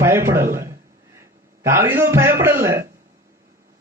பயப்படல.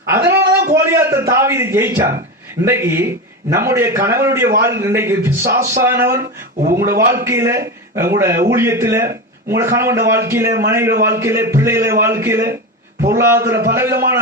அதனாலதான் கோலியாத்தை தாவீது ஜெயிச்சான். இன்னைக்கு நம்முடைய கணவனுடைய இன்னைக்கு பிசாசானவன் உங்களோட வாழ்க்கையில, உங்களோட ஊழியத்துல, உங்களோட கணவன் வாழ்க்கையில, மனைவியோட வாழ்க்கையில, பிள்ளைகள வாழ்க்கையில, பொருளாதார பலவிதமான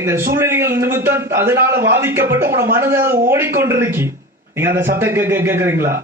இந்த சூழ்நிலைகள் நிமித்தம் அதனால பாதிக்கப்பட்டு உங்களோட மனதை ஓடிக்கொண்டிருக்கி. நீங்க அந்த சத்தம் கேட்கறீங்களா?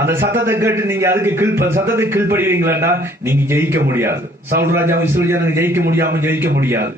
அந்த சத்தத்தை கேட்டு நீங்க அதுக்கு சத்தத்தை கீழ்ப்படுவீங்களா, நீங்க ஜெயிக்க முடியாது. சவுல் ராஜாவை இஸ்ரவேல் ஜனங்க ஜெயிக்க முடியாது.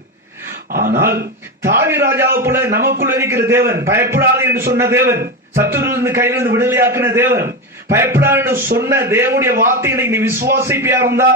ஆனால் தாவீது ராஜாவை போல நமக்குள்ள இருக்கிற தேவன், பயப்படாது என்று சொன்ன தேவன், சத்துருவிலிருந்து கையிலிருந்து விடுதலையாக்கின தேவன், பயப்படாது என்று சொன்ன தேவனுடைய வார்த்தையை நீ விசுவாசிப்பியா இருந்தா,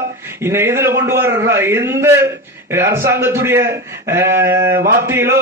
இன்னும் எதிர கொண்டு வர எந்த அரசாங்கத்துடைய வார்த்தையிலோ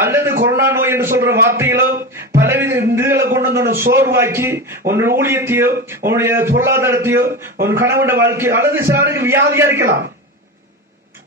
அல்லது கொரோனா நோய் என்று சொல்ற வார்த்தையிலோ பலவித இதுகளை கொண்டு வந்து சோர்வாக்கி உன்னுடைய ஊழியத்தையோ உன்னுடைய பொருளாதாரத்தையோ உன் கணவன் வாழ்க்கையோ அல்லது சிலருக்கு வியாதியா இருக்கலாம்,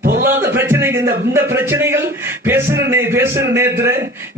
பொருளாதார பிரச்சனைகள், இந்த பிரச்சனைகள் பேசுற நேரத்துல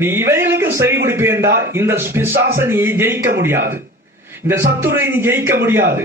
நீ இவைகளுக்கு செவி கொடுப்பேன்டா, இந்த பிசாசை நீ ஜெயிக்க முடியாது, இந்த சத்துரை நீ ஜெயிக்க முடியாது.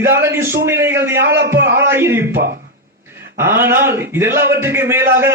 இதால நீ சூழ்நிலைகள் நீ ஆளாயிருப்பா. ஆனால் இதெல்லாவற்றுக்கு மேலாக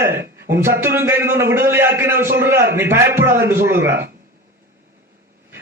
உன் சத்துருவின் கையிலிருந்து உன்னை விடுதலையாக்கினவர் சொல்றார், நீ பயப்படாத என்று சொல்லுகிறார்.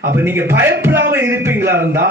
அப்ப நீங்க பயப்படாம இருப்பீங்களா இருந்தா,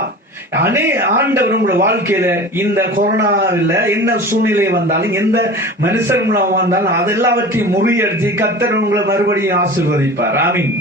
ஆண்டவர் உங்களோட வாழ்க்கையில இந்த கொரோனாவில் என்ன சூழ்நிலை வந்தாலும் எந்த மனுஷன் மூலம் வந்தாலும் அதெல்லாவற்றையும் முறியடிச்சு கர்த்தர் உங்களை மறுபடியும் ஆசீர்வதிப்பார். ஆமீன்.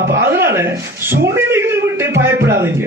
அப்ப அதனால சூழ்நிலைகளை விட்டு பயப்படாதீங்க.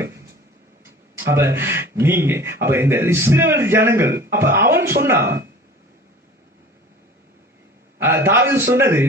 அப்ப இந்த இஸ்ரவேல் ஜனங்கள், அப்ப அவன் சொன்னான், தாவீது சொன்னது,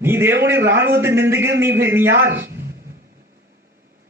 நீ தேவனுடைய ராணுவத்தை நிந்திக்கிற நீ யார்?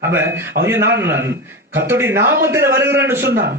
அப்ப அவன் நான் கர்த்தருடைய நாமத்துல வருகிறேன்னு சொன்னான்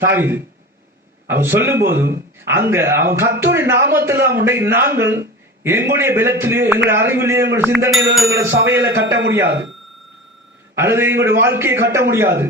தாவீது. அவன் சொல்லும் போது அங்க அவன் கர்த்தருடைய நாமத்துல நாங்கள் எங்களுடைய பலத்திலேயோ எங்களுடைய அறிவிலேயோ எங்களுடைய சிந்தனையிலோ எங்களுடைய சபையில கட்ட முடியாது, அல்லது எங்களுடைய வாழ்க்கையை கட்ட முடியாது,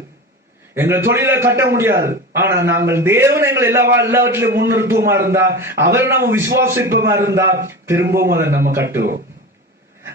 எங்கள் தொழிலை கட்ட முடியாது. ஆனா நாங்கள் தேவன் எங்கள் எல்லாவற்றிலும் முன்னிறுத்துவமா இருந்தா, அவர் நம்ம விசுவாசிப்பமா இருந்தா திரும்பவும் அதை நம்ம கட்டுவோம்.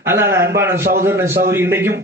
அதனால அன்பான சகோதரன சகோதரி, இன்றைக்கும்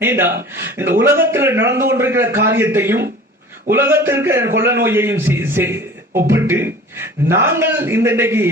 இந்த உலகத்தில் நடந்து கொண்டிருக்கிற காரியத்தையும் உலகத்திற்கு கொள்ள நோயையும் ஒப்பிட்டு நாங்கள் இன்றைக்கு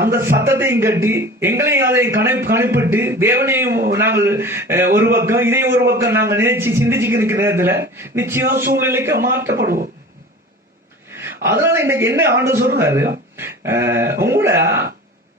அந்த சத்தத்தையும் கட்டி எங்களையும் அதை கணிப்பிட்டு தேவனையும் நாங்கள் ஒரு பக்கம் இதையும் ஒரு பக்கம் நாங்கள் நினைச்சு சிந்திச்சுக்க இருக்கிற நேரத்தில் நிச்சயம் சூழ்நிலைக்கு மாற்றப்படுவோம். அதனால இன்னைக்கு என்ன ஆண்டு சொல்றாரு, உங்களோட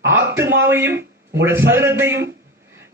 ஆத்மாவையும் உங்களோட சரீரத்தையும்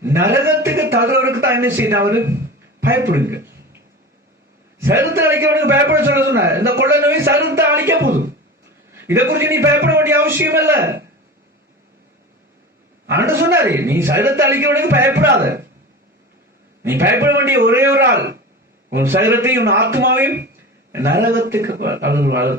நரகத்துக்கு தள்ளுறவருக்கு தான் என்ன செய்யணும், அவரு பயப்படுங்க. சரீரத்தை அழிக்கிறவனுக்கு பயப்பட சொல்ல சொன்ன, இந்த கொள்ள நோய் சரீரத்தை அழிக்க போதும், இதை குறித்து நீ பயப்பட வேண்டிய அவசியம் இல்ல. ஆண்டு சொன்னாரு, நீ சரீரத்தை அழிக்கிறவனுக்கு பயப்படாத, நீ பயப்பட வேண்டிய ஒரே ஒரு ஆள் உன் சரீரத்தையும் உன் ஆத்மாவையும் நரகத்துக்கு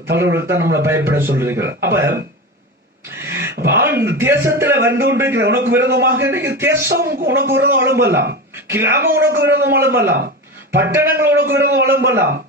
தளர்வுதான் நம்மளை பயப்பட சொல்லிருக்கிறார். அப்ப தேசத்துல வந்து கொண்டிருக்கிற உனக்கு விரோதமாக தேசம் உனக்கு விரோதம் எழும்பலாம், கிராமம் உனக்கு விரோதம் எழும்பலாம், பட்டணங்கள் உனக்கு விரோதம் எழும்பலாம்,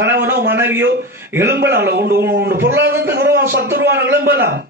கணவனோ மனைவியோ எழும்பலாம், பொருளாதாரத்துக்கு விரோதம் சத்துருவான எழும்பலாம்.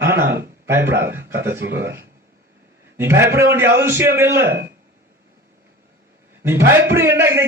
ஆனால் பயப்படாத, கர்த்தர் சொல்றார், நீ பயப்பட வேண்டிய அவசியம் இல்லை. நீ பயப்படுவேண்டா, இதை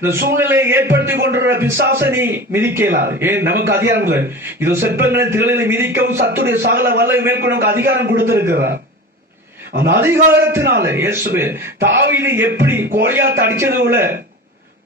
இந்த சூழ்நிலையை ஏற்படுத்தி கொண்டிருக்கிற பிசாசை நீ மிதிக்கலாது. ஏன் நமக்கு அதிகாரம் இல்லை, இது செப்பங்களை திரளை மிதிக்கவும் சத்துடைய சகல வல்லை மேற்கொண்டு அதிகாரம் கொடுத்திருக்கிறார். அந்த அதிகாரத்தினால இயேசுவே தாவீது எப்படி கோலியாத்தை அடிச்சது போல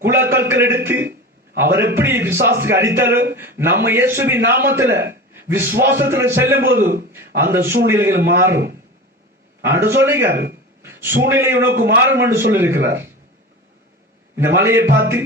குலக்கற்கள் எடுத்து அவர் எப்படி பிசாசுக்கு அடித்தாரு, நம்ம இயேசுவின் நாமத்துல விசுவாசத்துல செல்லும் போது அந்த சூழ்நிலைகள் மாறும். ஆண்டு சொல்லிக்காரு, சூழ்நிலை உனக்கு மாறும் என்று சொல்லியிருக்கிறார். இந்த மலையை பார்த்து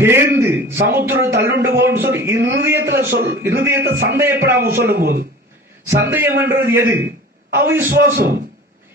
பேர்ந்து சமுத்திரம் தள்ளுண்டு போன்னு சொல்லி இருதயத்தை சந்தேகப்படாம சொல்லும் போது, சந்தேகம் என்றது எது? அவிசுவாசம்.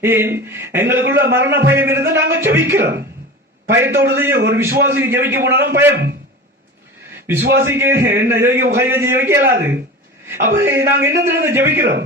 ஏன் எங்களுக்குள்ள மரண பயம் இருந்து நாங்க ஜெபிக்கிறோம். பயத்தோடு ஒரு விசுவாசிக்கு ஜெபிக்க போனாலும் பயம், விசுவாசிக்கு என்ன கை வச்சு ஜெபிக்க இயலாது. அப்ப நாங்க என்னத்திலிருந்து ஜெபிக்கிறோம்?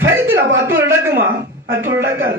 பயத்தில். அப்ப அற்புதம் நடக்குமா? அற்புதம் நடக்காது.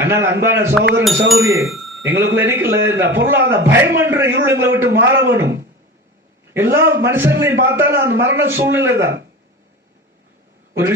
ஆனால் அன்பான சகோதரன் சகோதரியே, எங்களுக்குள்ள இருக்கல இந்த பொருளாதார பயம் என்ற இருள் எங்களை விட்டு மாற வேணும். எல்லா மனுஷர்களையும் பார்த்தாலும் அந்த மரண சூழ்நிலை தான். ஒரு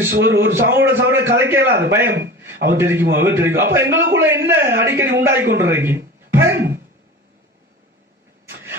சகோதர கதைக்கலாது பயம், அவன் தெரிக்குமா அவர் தெரிக்கும். அப்ப எங்களுக்குள்ள என்ன அடிக்கடி உண்டாகி கொண்டிருக்கு? பயம்.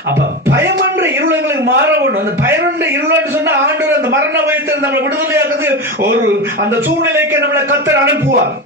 அப்ப பயம் என்ற இருளங்களுக்கு மாற வேண்டும். அந்த பயம் என்ற இருள் சொன்னா ஆண்டவர் அந்த மரண பயத்தில் நம்மளை விடுதலையாக்குது. ஒரு அந்த சூழ்நிலைக்கு நம்மளை கர்த்தர் அனுப்புவார்.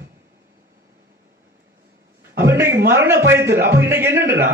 அப்ப இன்னைக்கு மரண பயத்தில், அப்ப இன்னைக்கு என்னன்னா,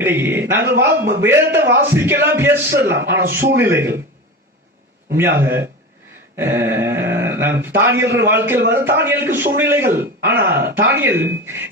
இன்னைக்கு நாங்கள் வேதத்தை வாசிக்கலாம் பேசலாம், ஆனா சூழ்நிலைகள் உண்மையாக தானியல் வாழ்க்கையில் வர தானியலுக்கு சூழ்நிலைகள். ஆனா தானியல்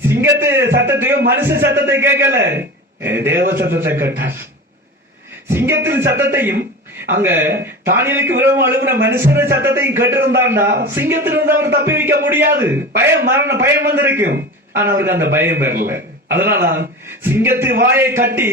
சிங்கத்து சத்தத்தையும் மனுஷ சத்தத்தை கேட்கல, தேவ சத்தத்தை கேட்டார். சிங்கத்தின் சத்தத்தையும் அங்க தானியலுக்கு விரோதம் அழுகிற மனுஷன சத்தத்தையும் கேட்டிருந்தாண்டா சிங்கத்திலிருந்து அவர் தப்பி வைக்க முடியாது. மரண பயம் வந்திருக்கும். ஆனா அவருக்கு அந்த பயம் பெறல. அதனால சிங்கத்து வாயை கட்டி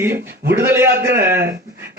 விடுதலையாக்கிற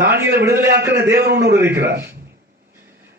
தானியலை விடுதலையாக்கிற தேவன் ஒன்று இருக்கிறார்.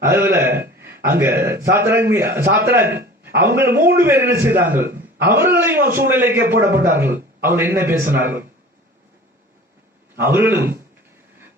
அதுல அங்க சாத்ராக் அவங்க 3 பேர் என்ன செய்தார்கள்? அவர்களையும் சூழ்நிலைக்கு போடப்பட்டார்கள். அவர்கள் என்ன பேசினார்கள்? அவர்களும்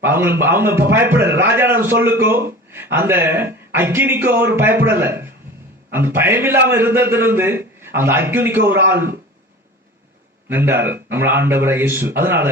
அவங்க பயப்படல. ராஜா சொல்லுக்கோ அந்த அக்கினிக்கோ அவர் பயப்படல. அந்த பயம் இல்லாம இருந்ததிலிருந்து அந்த அக்கினிக்கோ ஒரு ஆள் நின்றார், நம்ம ஆண்டவராகிய இயேசு. அதனால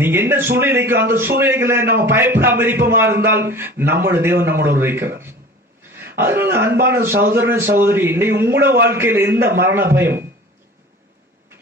நீங்க என்ன சூழ்நிலைக்கோ அந்த சூழ்நிலைகளை நம்ம பயப்படாம இருப்போமா இருந்தால் நம்மளோட தேவன் நம்மளோட இருக்கிறார். அதனால அன்பான சகோதரன் சகோதரி, இன்னைக்கு உங்களோட வாழ்க்கையில இந்த மரண பயம்,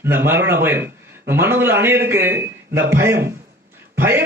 இந்த மரண பயம் மனதில் அனைவருக்கு இந்த பயம்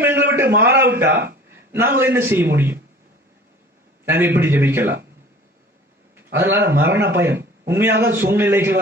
எங்களை விட்டு மாறாவிட்டா நாங்கள் என்ன செய்ய முடியும்? நாங்க எப்படி ஜெபிக்கலாம்? அதனால மரண பயம் உண்மையாக சூழ்நிலைகள்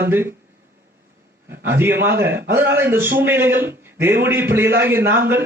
அதிகமாக. அதனால இந்த சூழ்நிலைகள் தேவனுடைய பிள்ளைகளாகிய நாங்கள்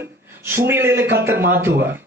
சூழ்நிலையில கர்த்தர் மாத்துவார்.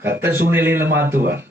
கர்த்தர் சூழ்நிலையில மாத்துவார்.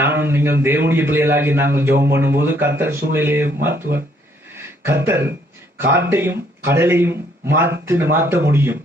நானும் நீங்கள் தேவனுடைய பிள்ளைகளாகி நாங்கள் ஜெபம் பண்ணும்போது கர்த்தர் சூழ்நிலையை மாற்றுவார். கர்த்தர் காட்டையும் கடலையும் மாற்ற முடியும்.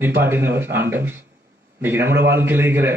நிப்பாட்டினவர் ஆண்டவர். இன்னைக்கு நம்மளோட வாழ்க்கையில் இருக்கிற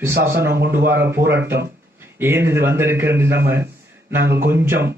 விசுவாசம் கொண்டு வர போராட்டம் ஏன் இது வந்திருக்கிறது? நாங்கள் கொஞ்சம்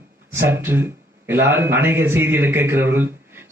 சற்று எல்லாரும் அநேக செய்திகளை கேட்கிறவர்கள்,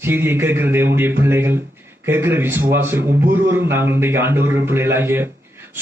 செய்தியை கேட்கிற தேவனுடைய பிள்ளைகள், கேட்கிற விசுவாசம் ஒவ்வொருவரும் நாங்கள் இன்றைக்கு ஆண்டவர் பிள்ளைகளாகிய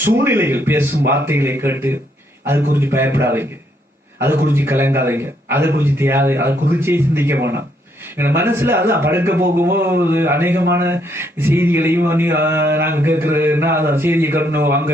சூழ்நிலைகள் பேசும் வார்த்தைகளை கேட்டு அது குறித்து பயப்படாதீங்க, அதை குறித்து கலங்காதீங்க, அதை குறித்து அதை குறிச்சே சிந்திக்க வேணாம். எங்க மனசுல அதுதான் படுக்க போகும்போது அநேகமான செய்திகளையும் நாங்க கேட்கறதுன்னா அதான் செய்தியை கட்டணும். அங்க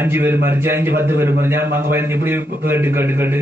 5 பேர் மறிச்சா 5-10 பேர் மறிச்சா அங்க பயந்து இப்படி கேட்டு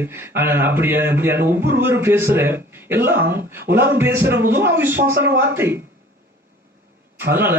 அப்படியா இப்படியா ஒவ்வொருவரும் பேசுற எல்லாம் உலகம் பேசுற போதும் அவிசுவாசன வார்த்தை. அதனால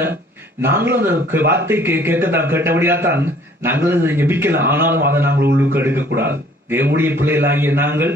நாங்களும் அந்த வார்த்தை கேட்டபடியாத்தான் நாங்களும் ஜெபிக்கலாம். ஆனாலும் அதை நாங்கள் உள்ளுக்கு எடுக்கக்கூடாது. தேவனுடைய பிள்ளைகளாகிய நாங்கள்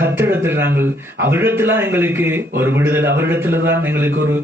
கத்திடத்தில் நாங்கள் அவரிடத்துல எங்களுக்கு ஒரு விடுதலை, அவரிடத்துல தான் எங்களுக்கு ஒரு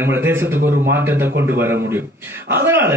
நம்ம தேசத்துக்கு ஒரு மாற்றத்தை கொண்டு வர முடியும். அதனால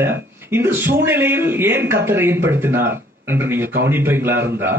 இந்த சூழ்நிலையில் ஏன் கர்த்தரை ஏற்படுத்தினார் என்று நீங்க கவனிப்பீங்களா இருந்தா,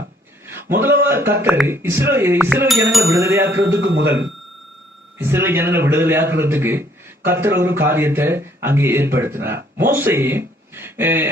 முதலாவது கர்த்தர் இஸ்ரவேல் ஜனங்களை விடுதலையாக்குறதுக்கு கர்த்தர் ஒரு காரியத்தை அங்கே ஏற்படுத்தினார். மோசேயை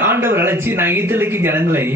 ஆண்டவர் அழைச்சி, நான் ஈத்தலைக்கு ஜனங்களை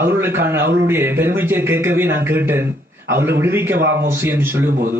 அவர்களுடைய பெருமைச்சை கேட்கவே நான் கேட்டேன், அவர்களை விடுவிக்க வா மோசே என்று சொல்லும் போது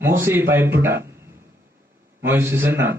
மோசையை பயப்பட்டான். மோசே சொன்னான்,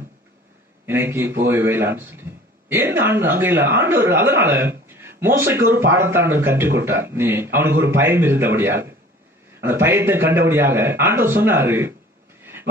எனக்கு போய் வேளான்னு சொல்லி. ஏன் அங்க இல்ல ஆண்டவர். அதனால மோசைக்கு ஒரு பாடத்தாண்டவர் கற்றுக் கொடுத்தார். நீ அவனுக்கு ஒரு பயம் இருந்தபடியாக, அந்த பயத்தை கண்டபடியாக ஆண்டவர் சொன்னாரு,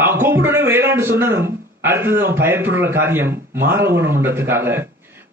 அவன் கூப்பிட்டு வேளாண்டு சொன்னதும் அடுத்தது அவன் பயப்படுற காரியம் மாற வேணும்ன்றதுக்காக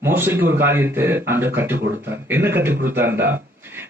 மோசைக்கு ஒரு காரியத்தை ஆண்டவர் கற்றுக் கொடுத்தார். என்ன கற்றுக் கொடுத்தார்டா,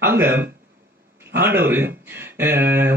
அங்க ஆண்டவர்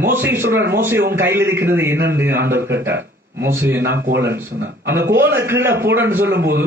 மோசை சொல்றார், மோசை உன் கையில் இருக்கிறது என்னன்னு ஆண்டவர் கேட்டார். மோசை நான் கோலன்னு சொன்னான். அந்த கோலை கீழே போடன்னு சொல்லும் போது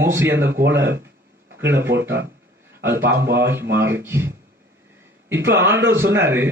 மோசை அந்த கோலை கீழே போட்டான். அது பாம்பாகி மாறிச்சு. இப்ப ஆண்டவர் சொன்னாரு,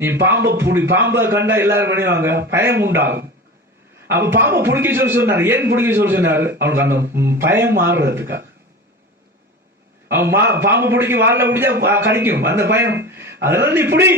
நீ பாம்பை கண்டா எல்லாரும் நினைவாங்க, பயம் உண்டாகும். அப்ப பாம்பை பிடிக்க சொல்லி சொன்னாரு. ஏன் பிடிக்க சொல்லி சொன்னாரு? அவனுக்கு அந்த பயம் மாறுறதுக்காக. அவன் பாம்பு பிடிக்க வாழ பிடிச்சா கடிக்கும் அந்த பயம். அதெல்லாம் நீ பிடி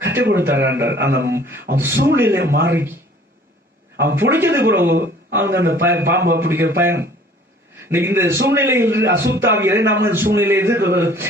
கற்றுக் கொடுத்தாரு. அந்த சூழ்நிலை மாறி அவன் பிடிச்சது பிறகு அவங்க அந்த பாம்பை பிடிக்கிற பயம். இன்னைக்கு இந்த சூழ்நிலையில் அசுத்தாவியலை நம்ம இந்த சூழ்நிலை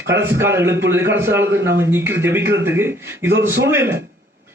கடைசி கால எழுப்புறது, கடைசி காலத்துக்கு நம்ம ஜெபிக்கிறதுக்கு இது ஒரு சூழ்நிலை.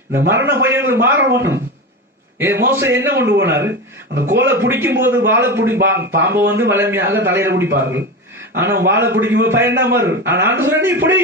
இந்த மரண பயங்கள் மாற வேணும். மோசை என்ன கொண்டு போனாரு? அந்த கோலை பிடிக்கும் போது வாழை பாம்பை வலிமையாக தலையில பிடிப்பார்கள். ஆனா வாழை பிடிக்கும் போது பயன்தான் வரும். ஆனா ஆண்டு சொல்ல நீ பிடி,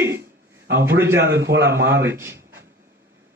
அவன் பிடிச்ச அந்த கோலா மாறிச்சு.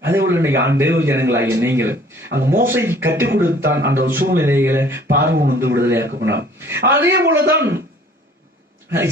அதே போல இன்னைக்கு ஆண்டேவ ஜனங்களாகிய நீங்கள் அங்க மோசை கற்றுக் கொடுத்தான் அந்த ஒரு சூழ்நிலைகளை பார்வன் விடுதலையாக்கப்படாம். அதே போலதான்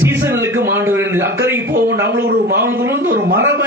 சீசனுக்கு ஆண்டவர் அக்கறைக்கு போவோம். அவங்களுக்கு ஒரு மரண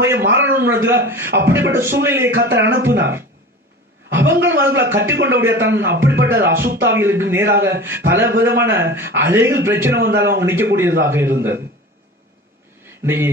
பயம் மாறணும்ன்றதுக்காக அப்படிப்பட்ட சூழ்நிலையை கர்த்தர் அனுப்பினார். அவங்களை கட்டிக்கொண்டபடியா தான் அப்படிப்பட்ட அசுத்தாவிகளுக்கு நேராக பல விதமான அலைகள் பிரச்சனை வந்தாலும் அவங்க நிற்கக்கூடியதாக இருந்தது. இன்னைக்கு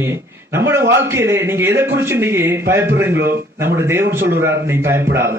நம்மளோட வாழ்க்கையிலே நீங்க எதை குறிச்சு இன்னைக்கு பயப்படுறீங்களோ நம்முடைய தேவன் சொல்லுறார், நீ பயப்படாத.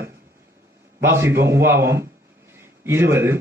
வாசிப்போம் உபாகமம் 20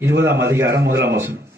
20ஆம் அதிகாரம் 1ஆம் வசனம்.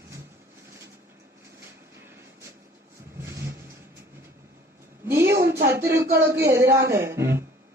நீ உன் சத்துருக்களுக்கு எதிராக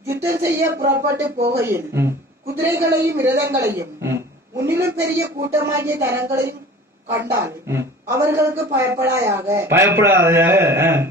யுத்தம் செய்ய புறப்பட்டு போகையில் குதிரைகளையும் இரதங்களையும் உன்னிலும் பெரிய கூட்டமாகிய தனங்களையும் கண்டால் அவர்களுக்கு பயப்படாத.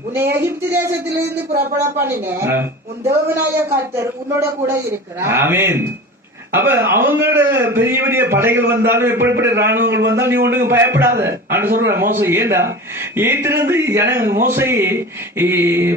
உன்னை எகிப்து தேசத்திலிருந்து புறப்பட பண்ணின உன் தேவனாய கர்த்தர் உன்னோட கூட இருக்கிறார். ஆமென். அப்ப அவங்களோட பெரிய பெரிய படைகள் வந்தாலும் எப்படிப்பட்ட ராணுவங்கள் வந்தாலும் நீ ஒண்ணுக்கு பயப்படாத அப்படின்னு சொல்ற மோசை. ஏண்டா ஏத்திருந்து எனக்கு மோசை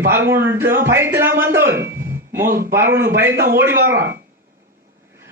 பார்வனுக்கு பயத்திலாம் வந்தவன், பார்வனுக்கு பயத்தான் ஓடி வர்றான்.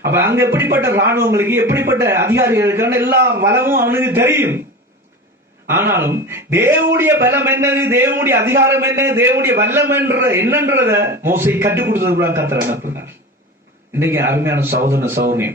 அப்ப அங்க எப்படிப்பட்ட ராணுவங்களுக்கு எப்படிப்பட்ட அதிகாரிகளுக்கான எல்லா வளமும் அவனுக்கு தெரியும். ஆனாலும் தேவனுடைய பலம் என்னது, தேவனுடைய அதிகாரம் என்ன, தேவனுடைய வல்லம் என்னன்றத மோசை கற்றுக் கொடுத்தது கர்த்தர் அனுப்பினார். இன்னைக்கு அருமையான சகோதர சகோதரி,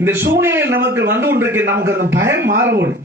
இந்த சூழ்நிலையில் நமக்கு வந்து கொண்டிருக்க நமக்கு அந்த பயம் மாறணும்,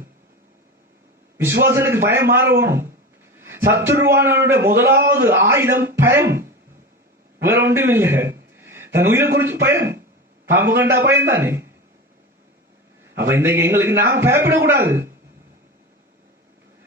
விசுவாசனுக்கு பயம் மாறணும். சத்துருவானவனுடைய முதலாவது ஆயுதம் பயம், வேற ஒன்றும் இல்லை. தன் உயிரை குறிச்சு பயம், பாம்பு கண்டா பயம் தானே. அப்ப இன்றைக்கு எங்களுக்கு நாங்க பயப்படக்கூடாது.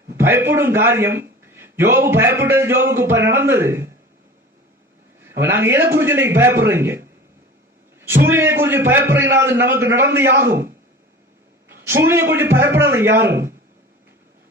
பயப்படும் காரியம் யோபு பயப்பட்டது, யோபுக்கு நடந்தது. அப்ப நாங்க எதை குறிச்சு இன்னைக்கு பயப்படுறீங்க? சூழ்நிலையை குறித்து பயப்படுறீங்களா? அது நமக்கு நடந்து ஆகும். சூழ்நிலையை குறித்து பயப்படாத யாரும்.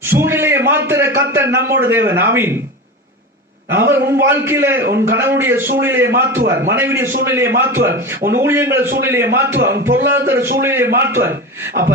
சூழ்நிலையை மாத்திர கர்த்தர் நம்மோட தேவன். ஆமீன். அவர் உன் வாழ்க்கையில உன் கணவனுடைய சூழ்நிலையை மாற்றுவார், மனைவியுடைய சூழ்நிலையை மாற்றுவார், உன் ஊழியங்கள் சூழ்நிலையை மாற்றுவார், உன் பொருளாதார சூழ்நிலையை மாற்றுவார். அப்ப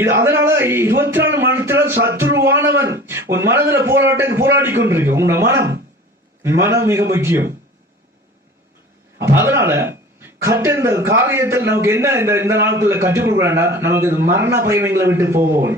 இது அதனால 24 மணி நேரம் சத்துருவானவன் உன் மனதில் போராடி கொண்டிருக்கு. உன் மனம் மிக முக்கியம். அப்ப அதனால இந்த காரியத்தில் நமக்கு என்ன இந்த நாட்கள்ல கற்றுக் கொடுக்குறாண்டா, நமக்கு மரண பயங்களை விட்டு போவோம்.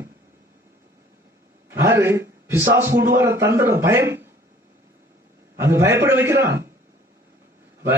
யாரு? பிசாசு கொண்டு வர தந்திர பயம், அந்த பயப்பட வைக்கிறான்.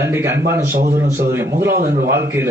இன்றைக்கு அன்பான சகோதரன் சகோதரி, முதலாவது எங்க வாழ்க்கையில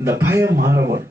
இந்த பயம் மாறவன்.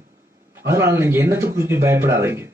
அதனால நீங்க என்னத்தை குறித்து பயப்படாதீங்க.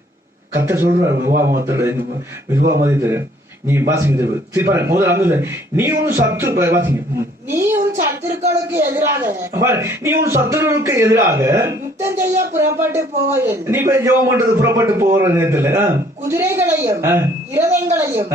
கர்த்தர் சொல்றாரு விவாமத்தில் நீ வாசிங்க முதல் அங்க நீ உன் வாசிங்க. நீ உன் சத்துருக்களுக்கு எதிராக யுத்தம் செய்ய புறப்பட்டு போகையில் நீ போய் ஜெபம் பண்றது புறப்பட்டு போகிற நேரத்துல குதிரைகளையும் இரதங்களையும்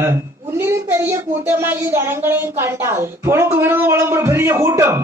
உன்னிலும் பெரிய கூட்டமாகிய ஜனங்களையும் கண்டால் உனக்கு விரோதம் வளம்புற பெரிய கூட்டம்,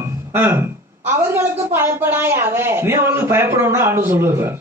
அவர்களுக்கு பயப்படாயாக. நீ அவர்களுக்கு பயப்படணும்னா ஆண்டு சொல்லுறார்.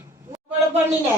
பண்ணின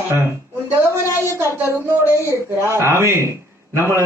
உன் தேவனாகிய கர்த்தர் உன்னோட இருக்கிறார். ஆமென். நம்மளை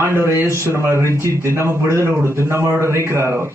ஆண்டவரை இயேசு நம்மளை ரட்சித்து நமக்கு விடுதலை கொடுத்து நம்மளோட இருக்கிறார் அவர்.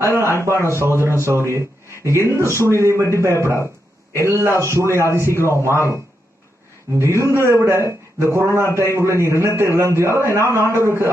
அதனால அன்பான சகோதரன் சகோதரி, எந்த சூழ்நிலையை பற்றி பயப்படாது. எல்லா சூழ்நிலையும் அதிசீக்கிரம் மாறும். இந்த இருந்ததை விட இந்த கொரோனா டைமுக்குள்ள நீ எண்ணத்தை இழந்து, அதான் நான் ஆண்டவருக்கு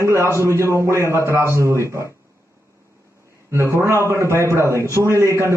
எங்களை ஆசீர்வதிச்சு உங்களையும் கர்த்தர் ஆசீர்வதிப்பார். இந்த கொரோனாவை கண்டு பயப்படாதீங்க. சூழ்நிலையை கண்டு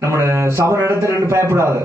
நம்மளோட சபை நடத்த பயப்படாத.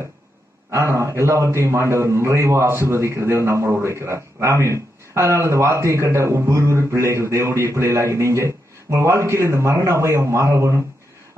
ஆனா எல்லாவற்றையும் ஆண்டவர் நிறைவா ஆசீர்வதிக்கிற தேவன் நம்மளோடு வைக்கிறார். ஆமீன். அதனால இந்த வார்த்தையை கண்ட ஒவ்வொரு பிள்ளைகள், தேவனுடைய பிள்ளைகளாகி நீங்க உங்க வாழ்க்கையில இந்த மரண அபயம் மாறவனும்,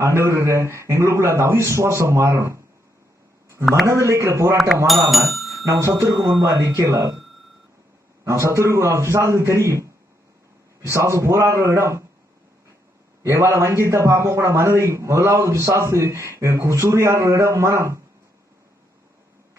ஆண்டவர் எங்களுக்குள்ள அந்த அவிசுவாசம் மாறணும். மனதில் இருக்கிற போராட்டம் மாறாம நம்ம சத்துருக்கு முன்பா நிக்கலாது. நம்ம சத்துருக்கு பிசாசுக்கு தெரியும். பிசாசு போராடுற இடம். எவ்வாறு வஞ்சித்த பாப்போம் கூட மனதை முதலாவது பிசாசு சூறையாடுற இடம் மனம்.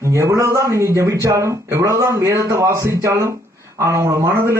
நீங்க எவ்வளவுதான் நீங்க ஜபிச்சாலும், எவ்வளவுதான் வேதத்தை வாசிச்சாலும், ஆனா உங்களோட மனதுல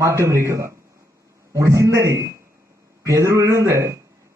மாற்றம் இருக்குதா? உங்களுடைய சிந்தனை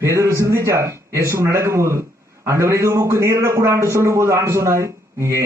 பேதுரு சிந்திச்சார். இயேசு நடக்கும்போது ஆண்டவரே இது உமக்கு நேரிடக்கூடாது சொல்லும் போது ஆண்டு சொன்னாரு, நீங்க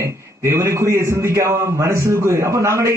தேவனுக்குரிய சிந்திக்காம மனுஷனுக்கு. அப்ப நாங்களே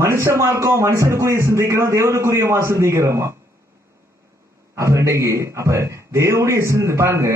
மனுஷ மார்க்கம், மனுஷனுக்குரிய சிந்திக்கிறோம், தேவனுக்குரியமா சிந்திக்கிறோமா? அப்ப இன்றைக்கு தேவனுடைய சிந்தை பாருங்க,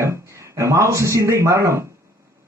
மாம்ச சிந்தை மரணம்,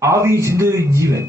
ஆவி சிந்தை ஜீவன்.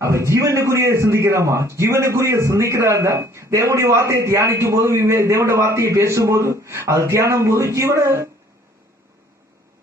அப்ப ஜீவனுக்குரிய சிந்திக்கிறோமா? ஜீவனுக்குரிய சிந்திக்கிறாங்க. தேவனுடைய வார்த்தையை தியானிக்கும் போது, தேவனுடைய வார்த்தையை பேசும்போது, அது தியானம் போது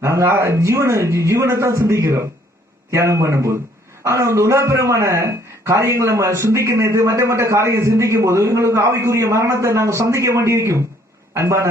நாங்க ஜீவனை தான் சிந்திக்கிறோம் தியானம் பண்ணும்போது. ஆனா அந்த உலகப்பிரமான காரியங்களை நம்ம சிந்திக்கிறது, மற்ற காரியங்கள் சிந்திக்கும் போது எங்களுக்கு ஆவிக்குரிய மரணத்தை நாங்க சந்திக்க வேண்டியிருக்கும். அன்பான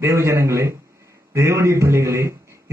தேவ ஜனங்களே, தேவனுடைய பிள்ளைகளே,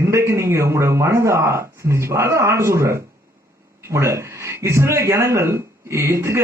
இன்றைக்கு நீங்க உங்களோட மனதை அதான் ஆண்டு சொல்றாரு. உங்களோட இஸ்ரேல் ஜனங்கள் எத்துக்க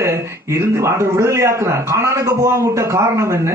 இருந்து ஆண்டவர் விடுதலையாக்குறார். கானானுக்கு போகாம விட்ட காரணம் என்ன?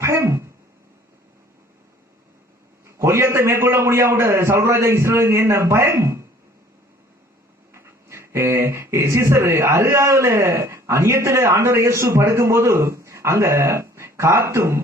பயம். கொலியத்தை மேற்கொள்ள முடியாம சவுல்ராஜா இஸ்ரேலுக்கு என்ன? பயம். சீசர் அருகாவில அந்நியத்துல ஆண்டவர் இயேசு படுக்கும் போது அங்க காத்தும்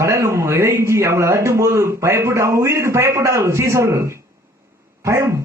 கடலும் இறைஞ்சி அவங்களை அலட்டும் போது பயப்பட்டு அவங்க உயிருக்கு பயப்பட்டார்கள் சீசர்கள். பயம்.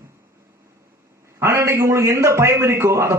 ஆனா இன்னைக்கு உங்களுக்கு எந்த பயம் இருக்கோ அந்த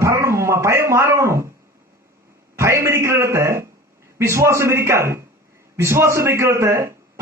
பயம் மாறணும். பயம் இருக்கிற இடத்த விசுவாசம் இருக்காது, விசுவாசம் இருக்கிற இடத்த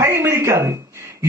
பயம் இருக்காது,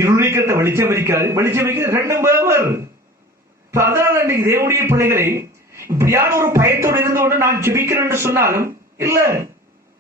இருள் இருக்கிறத வெளிச்சம் இருக்காது, வெளிச்சம் இருக்கிறது ரெண்டும் வேறு. அதனால இன்னைக்கு தேவனுடைய பிள்ளைகளை இப்படியான ஒரு பயத்தோடு இருந்து கொண்டு நான் ஜெபிக்கிறேன்னு சொன்னாலும் இல்ல,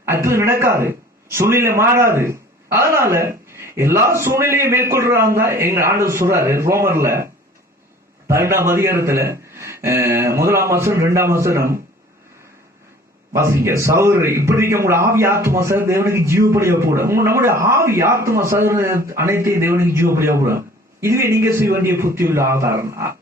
அது நடக்காது, சூழ்நிலை மாறாது. அதனால எல்லா சூழ்நிலையும் மேற்கொள்றாங்க. எங்க ஆண்டவர் சொல்றாரு ரோமர்ல 12ஆம் அதிகாரத்துல 1ஆம் வசனம் 2ஆம் வசனம் வாசிங்க. சகோதரர், இப்படி இருக்க உங்களோட ஆவி ஆத்மா சகோதரர் தேவனுக்கு ஜீவப்படியா கூட, நம்முடைய ஆவி ஆத்மா சகோதரர் அனைத்தையும் தேவனுக்கு ஜீவப்படியா கூட. இதுவே நீங்க செய்ய வேண்டிய புத்தி உள்ள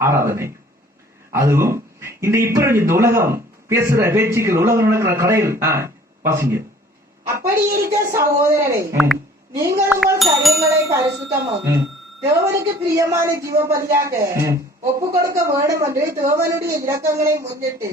ஆராதனை. அதுவும் இந்த இந்த உலகம் பேசுற பேச்சுக்கள், உலகம் நடக்கிற கடையில் வாசிங்க. அப்படி இருக்க சகோதரரை, நீங்கள் உங்கள் சரீரங்களை பரிசுத்தமாக்கும் தேவனுக்கு பிரியமான ஜீவபலியாக ஒப்பு கொடுக்க வேண்டும் என்று தேவனுடைய இரக்கங்களை முன்னிட்டு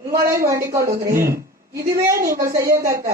உங்களை வேண்டிக் கொள்ளுகிறேன். இதுவே நீங்கள் செய்யத்தக்க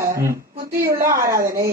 புத்தியுள்ள ஆராதனை.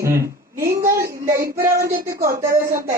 நீங்கள் இந்த இப்பிரபஞ்சத்துக்கு ஒத்தவேசம்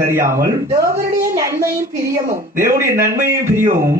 தெரியாமல் தேவனுடைய நன்மையும் பிரியமும்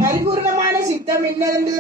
பரிபூர்ணமான சித்தம் என்னதென்று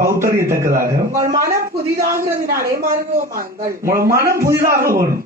பகுத்தறியத்தக்கதாக உங்கள் மனம் புதிதாகிறதுனாலே மறுபமாங்கள். உங்கள் மனம் புதிதாக வேணும்.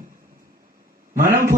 மனம்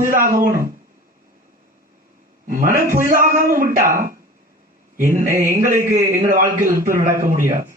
புதிதாகாம விட்டா எங்களுக்கு எங்களுடைய வாழ்க்கையில் இப்ப நடக்க முடியாது.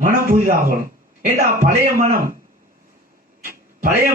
மனம் புதிதாகணும். ஏண்டா பழைய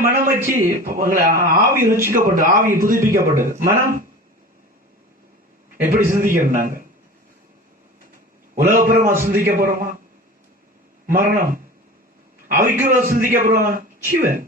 மனம் வச்சு ஆவி ருச்சிக்கப்பட்டது, ஆவி புதுப்பிக்கப்பட்டது. மனம் எப்படி சிந்திக்கிறோம்? நாங்க உலகப்புறமா சிந்திக்க போறோமா? மரணம். ஆவிக்குள்ள சிந்திக்க போறோமா? ஜீவன்.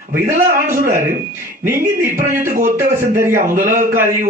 அப்ப இதெல்லாம் ஆண்டு சொல்றாரு, நீங்க இந்த இப்பிரஞ்சத்துக்கு ஒத்தவசம் தெரியாம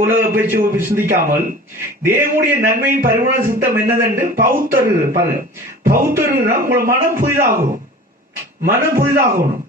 உலக பேச்சு சிந்திக்காமல் தேவனுடைய நன்மையின் பரிமாண சித்தம் என்னதென்று பௌத்தருனா உங்களை மனம் புதிதாகும். மனம் புதிதாகணும்.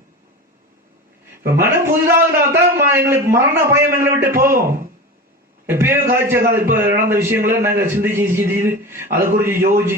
மனம் புதிதாகினா தான் எங்களுக்கு மரண பயம் எங்களை விட்டு போகும். எப்பயோ காய்ச்சல் இப்ப நடந்த விஷயங்களை நாங்க சிந்திச்சு அதை குறிச்சு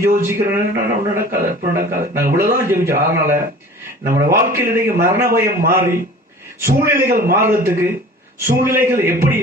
யோசிக்கிறோம். நடக்காது. நாங்க இவ்வளவுதான் ஜெபிச்சோம். அதனால நம்மளோட வாழ்க்கையில் இன்னைக்கு மரண பயம் மாறி சூழ்நிலைகள் மாறுறதுக்கு, சூழ்நிலைகள் எப்படி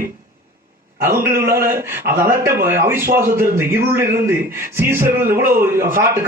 அவங்களால அது அதட்ட அவிசுவாசத்திலிருந்து இருள் இருந்து சீசர்கள் இவ்வளவு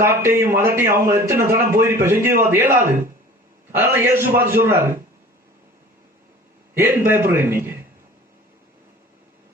காட்டையும் அதட்டையும் அவங்க எத்தனை தடம் போயிருப்ப செஞ்சு இயலாது. அதனால இயேசு பார்த்து சொல்றாரு, ஏன் பயப்படுற இன்னைக்கு?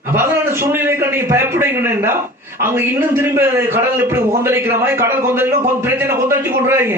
அப்ப அதனால சூழ்நிலைக்கு நீங்க பயப்படுறீங்கன்னா அவங்க இன்னும் திரும்ப கடல் எப்படி கொந்தளிக்கிற மாதிரி கடல் கொந்தளிக்கும் பிரச்சனை கொந்தளிச்சு கொண்டுறாங்க.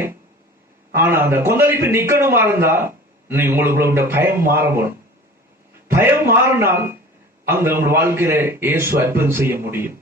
ஆனா அந்த கொந்தளிப்பு நிக்கணுமா இருந்தா நீங்க உங்களுக்கு பயம் மாறணும். பயம் மாறினால் அந்த உங்க வாழ்க்கையில இயேசு அற்புதம் செய்ய முடியும்.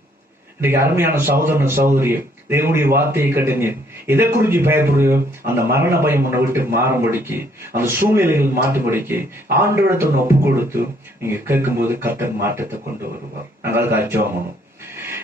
இன்னைக்கு அருமையான சகோதரன் சகோதரிய, தேவனுடைய வார்த்தையை கட்டினீர், எதை குறிச்சு பயப்படுறியோ அந்த மரண பயம் உன்னை விட்டு மாறும்படிக்கு, அந்த சூழ்நிலைகள் மாற்றும்படிக்கு ஆண்டவரத்தை ஒப்பு கொடுத்து நீங்க கேட்கும்போது கர்த்தர் மாற்றத்தை கொண்டு வருவார். நாங்கள் அச்சோமனும்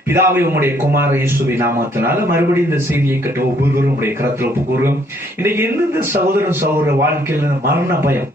பிதாவை உங்களுடைய குமார இயேசுவின் நாமத்தினால மறுபடியும் இந்த செய்தியை கட்ட ஒவ்வொருவரும் உங்களுடைய கரத்தில் ஒப்பு கூறுவோம். இன்னைக்கு எந்தெந்த சகோதர வாழ்க்கையில மரண பயம்,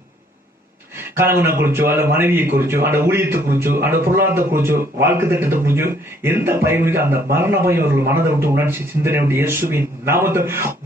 கணவனை குறிச்சோ அல்ல மனைவியை குறிச்சோ அந்த ஊழியத்தை குறிச்சோ அந்த பொருளாதாரத்தை குறிச்சோ வாழ்க்கை திட்டத்தை குறிச்சோ எந்த பயம் இருக்கு, அந்த மரண பயம் அவர்கள் மனதை விட்டு உணர்ச்சி சிந்தனை விட்டு இயேசுவின் நாமத்தை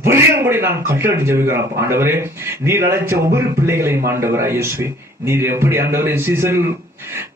வெளியேறும்படி நான் கட்டளை ஜெபிக்கிறோம். ஆண்டவரே, நீர் அழைச்ச ஒவ்வொரு பிள்ளைகளையும் ஆண்டவரா இயேசுவே, நீர் எப்படி ஆண்டவரே சீசர்கள்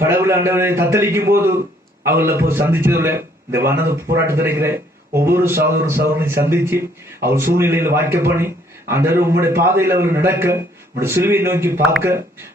படவுல ஆண்டவரை தத்தளிக்கும் போது அவங்கள போய் சந்திச்சதுல இந்த வனது போராட்டத்தில் இருக்கிற ஒவ்வொரு சகோதரனையும் சந்திச்சு அவர் சூழ்நிலையில வாய்க்க பண்ணி ஆண்டவர் உங்களுடைய பாதையில் அவர் நடக்க, உங்களுடைய சிலுவையை நோக்கி பார்க்க,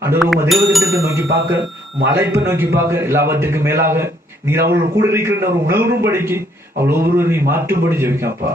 ஆண்டவர் உங்க தேவதிட்டத்தை நோக்கி பார்க்க, உங்க அழைப்பை நோக்கி பார்க்க, எல்லாவற்றுக்கும் மேலாக நீர் அவளோட கூட இருக்கிற ஒரு உணர்வும் படிக்கு அவள் ஒவ்வொருவரும் நீ மாற்றும்படி ஜெபிக்கப்பா.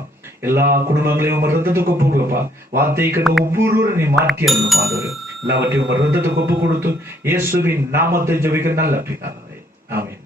எல்லா குடும்பங்களையும் உங்க ரத்தத்துக்கு ஒப்பு கொடுப்பா. வார்த்தையை கண்டு ஒவ்வொருவரும் நீ மாற்றி அருளும் ஆண்டவர். எல்லாவற்றையும் உங்க ரத்தத்துக்கு ஒப்பு கொடுத்து இயேசுவின் நாமத்தை ஜெபிக்க நல்ல பிதாவே. ஆமென்.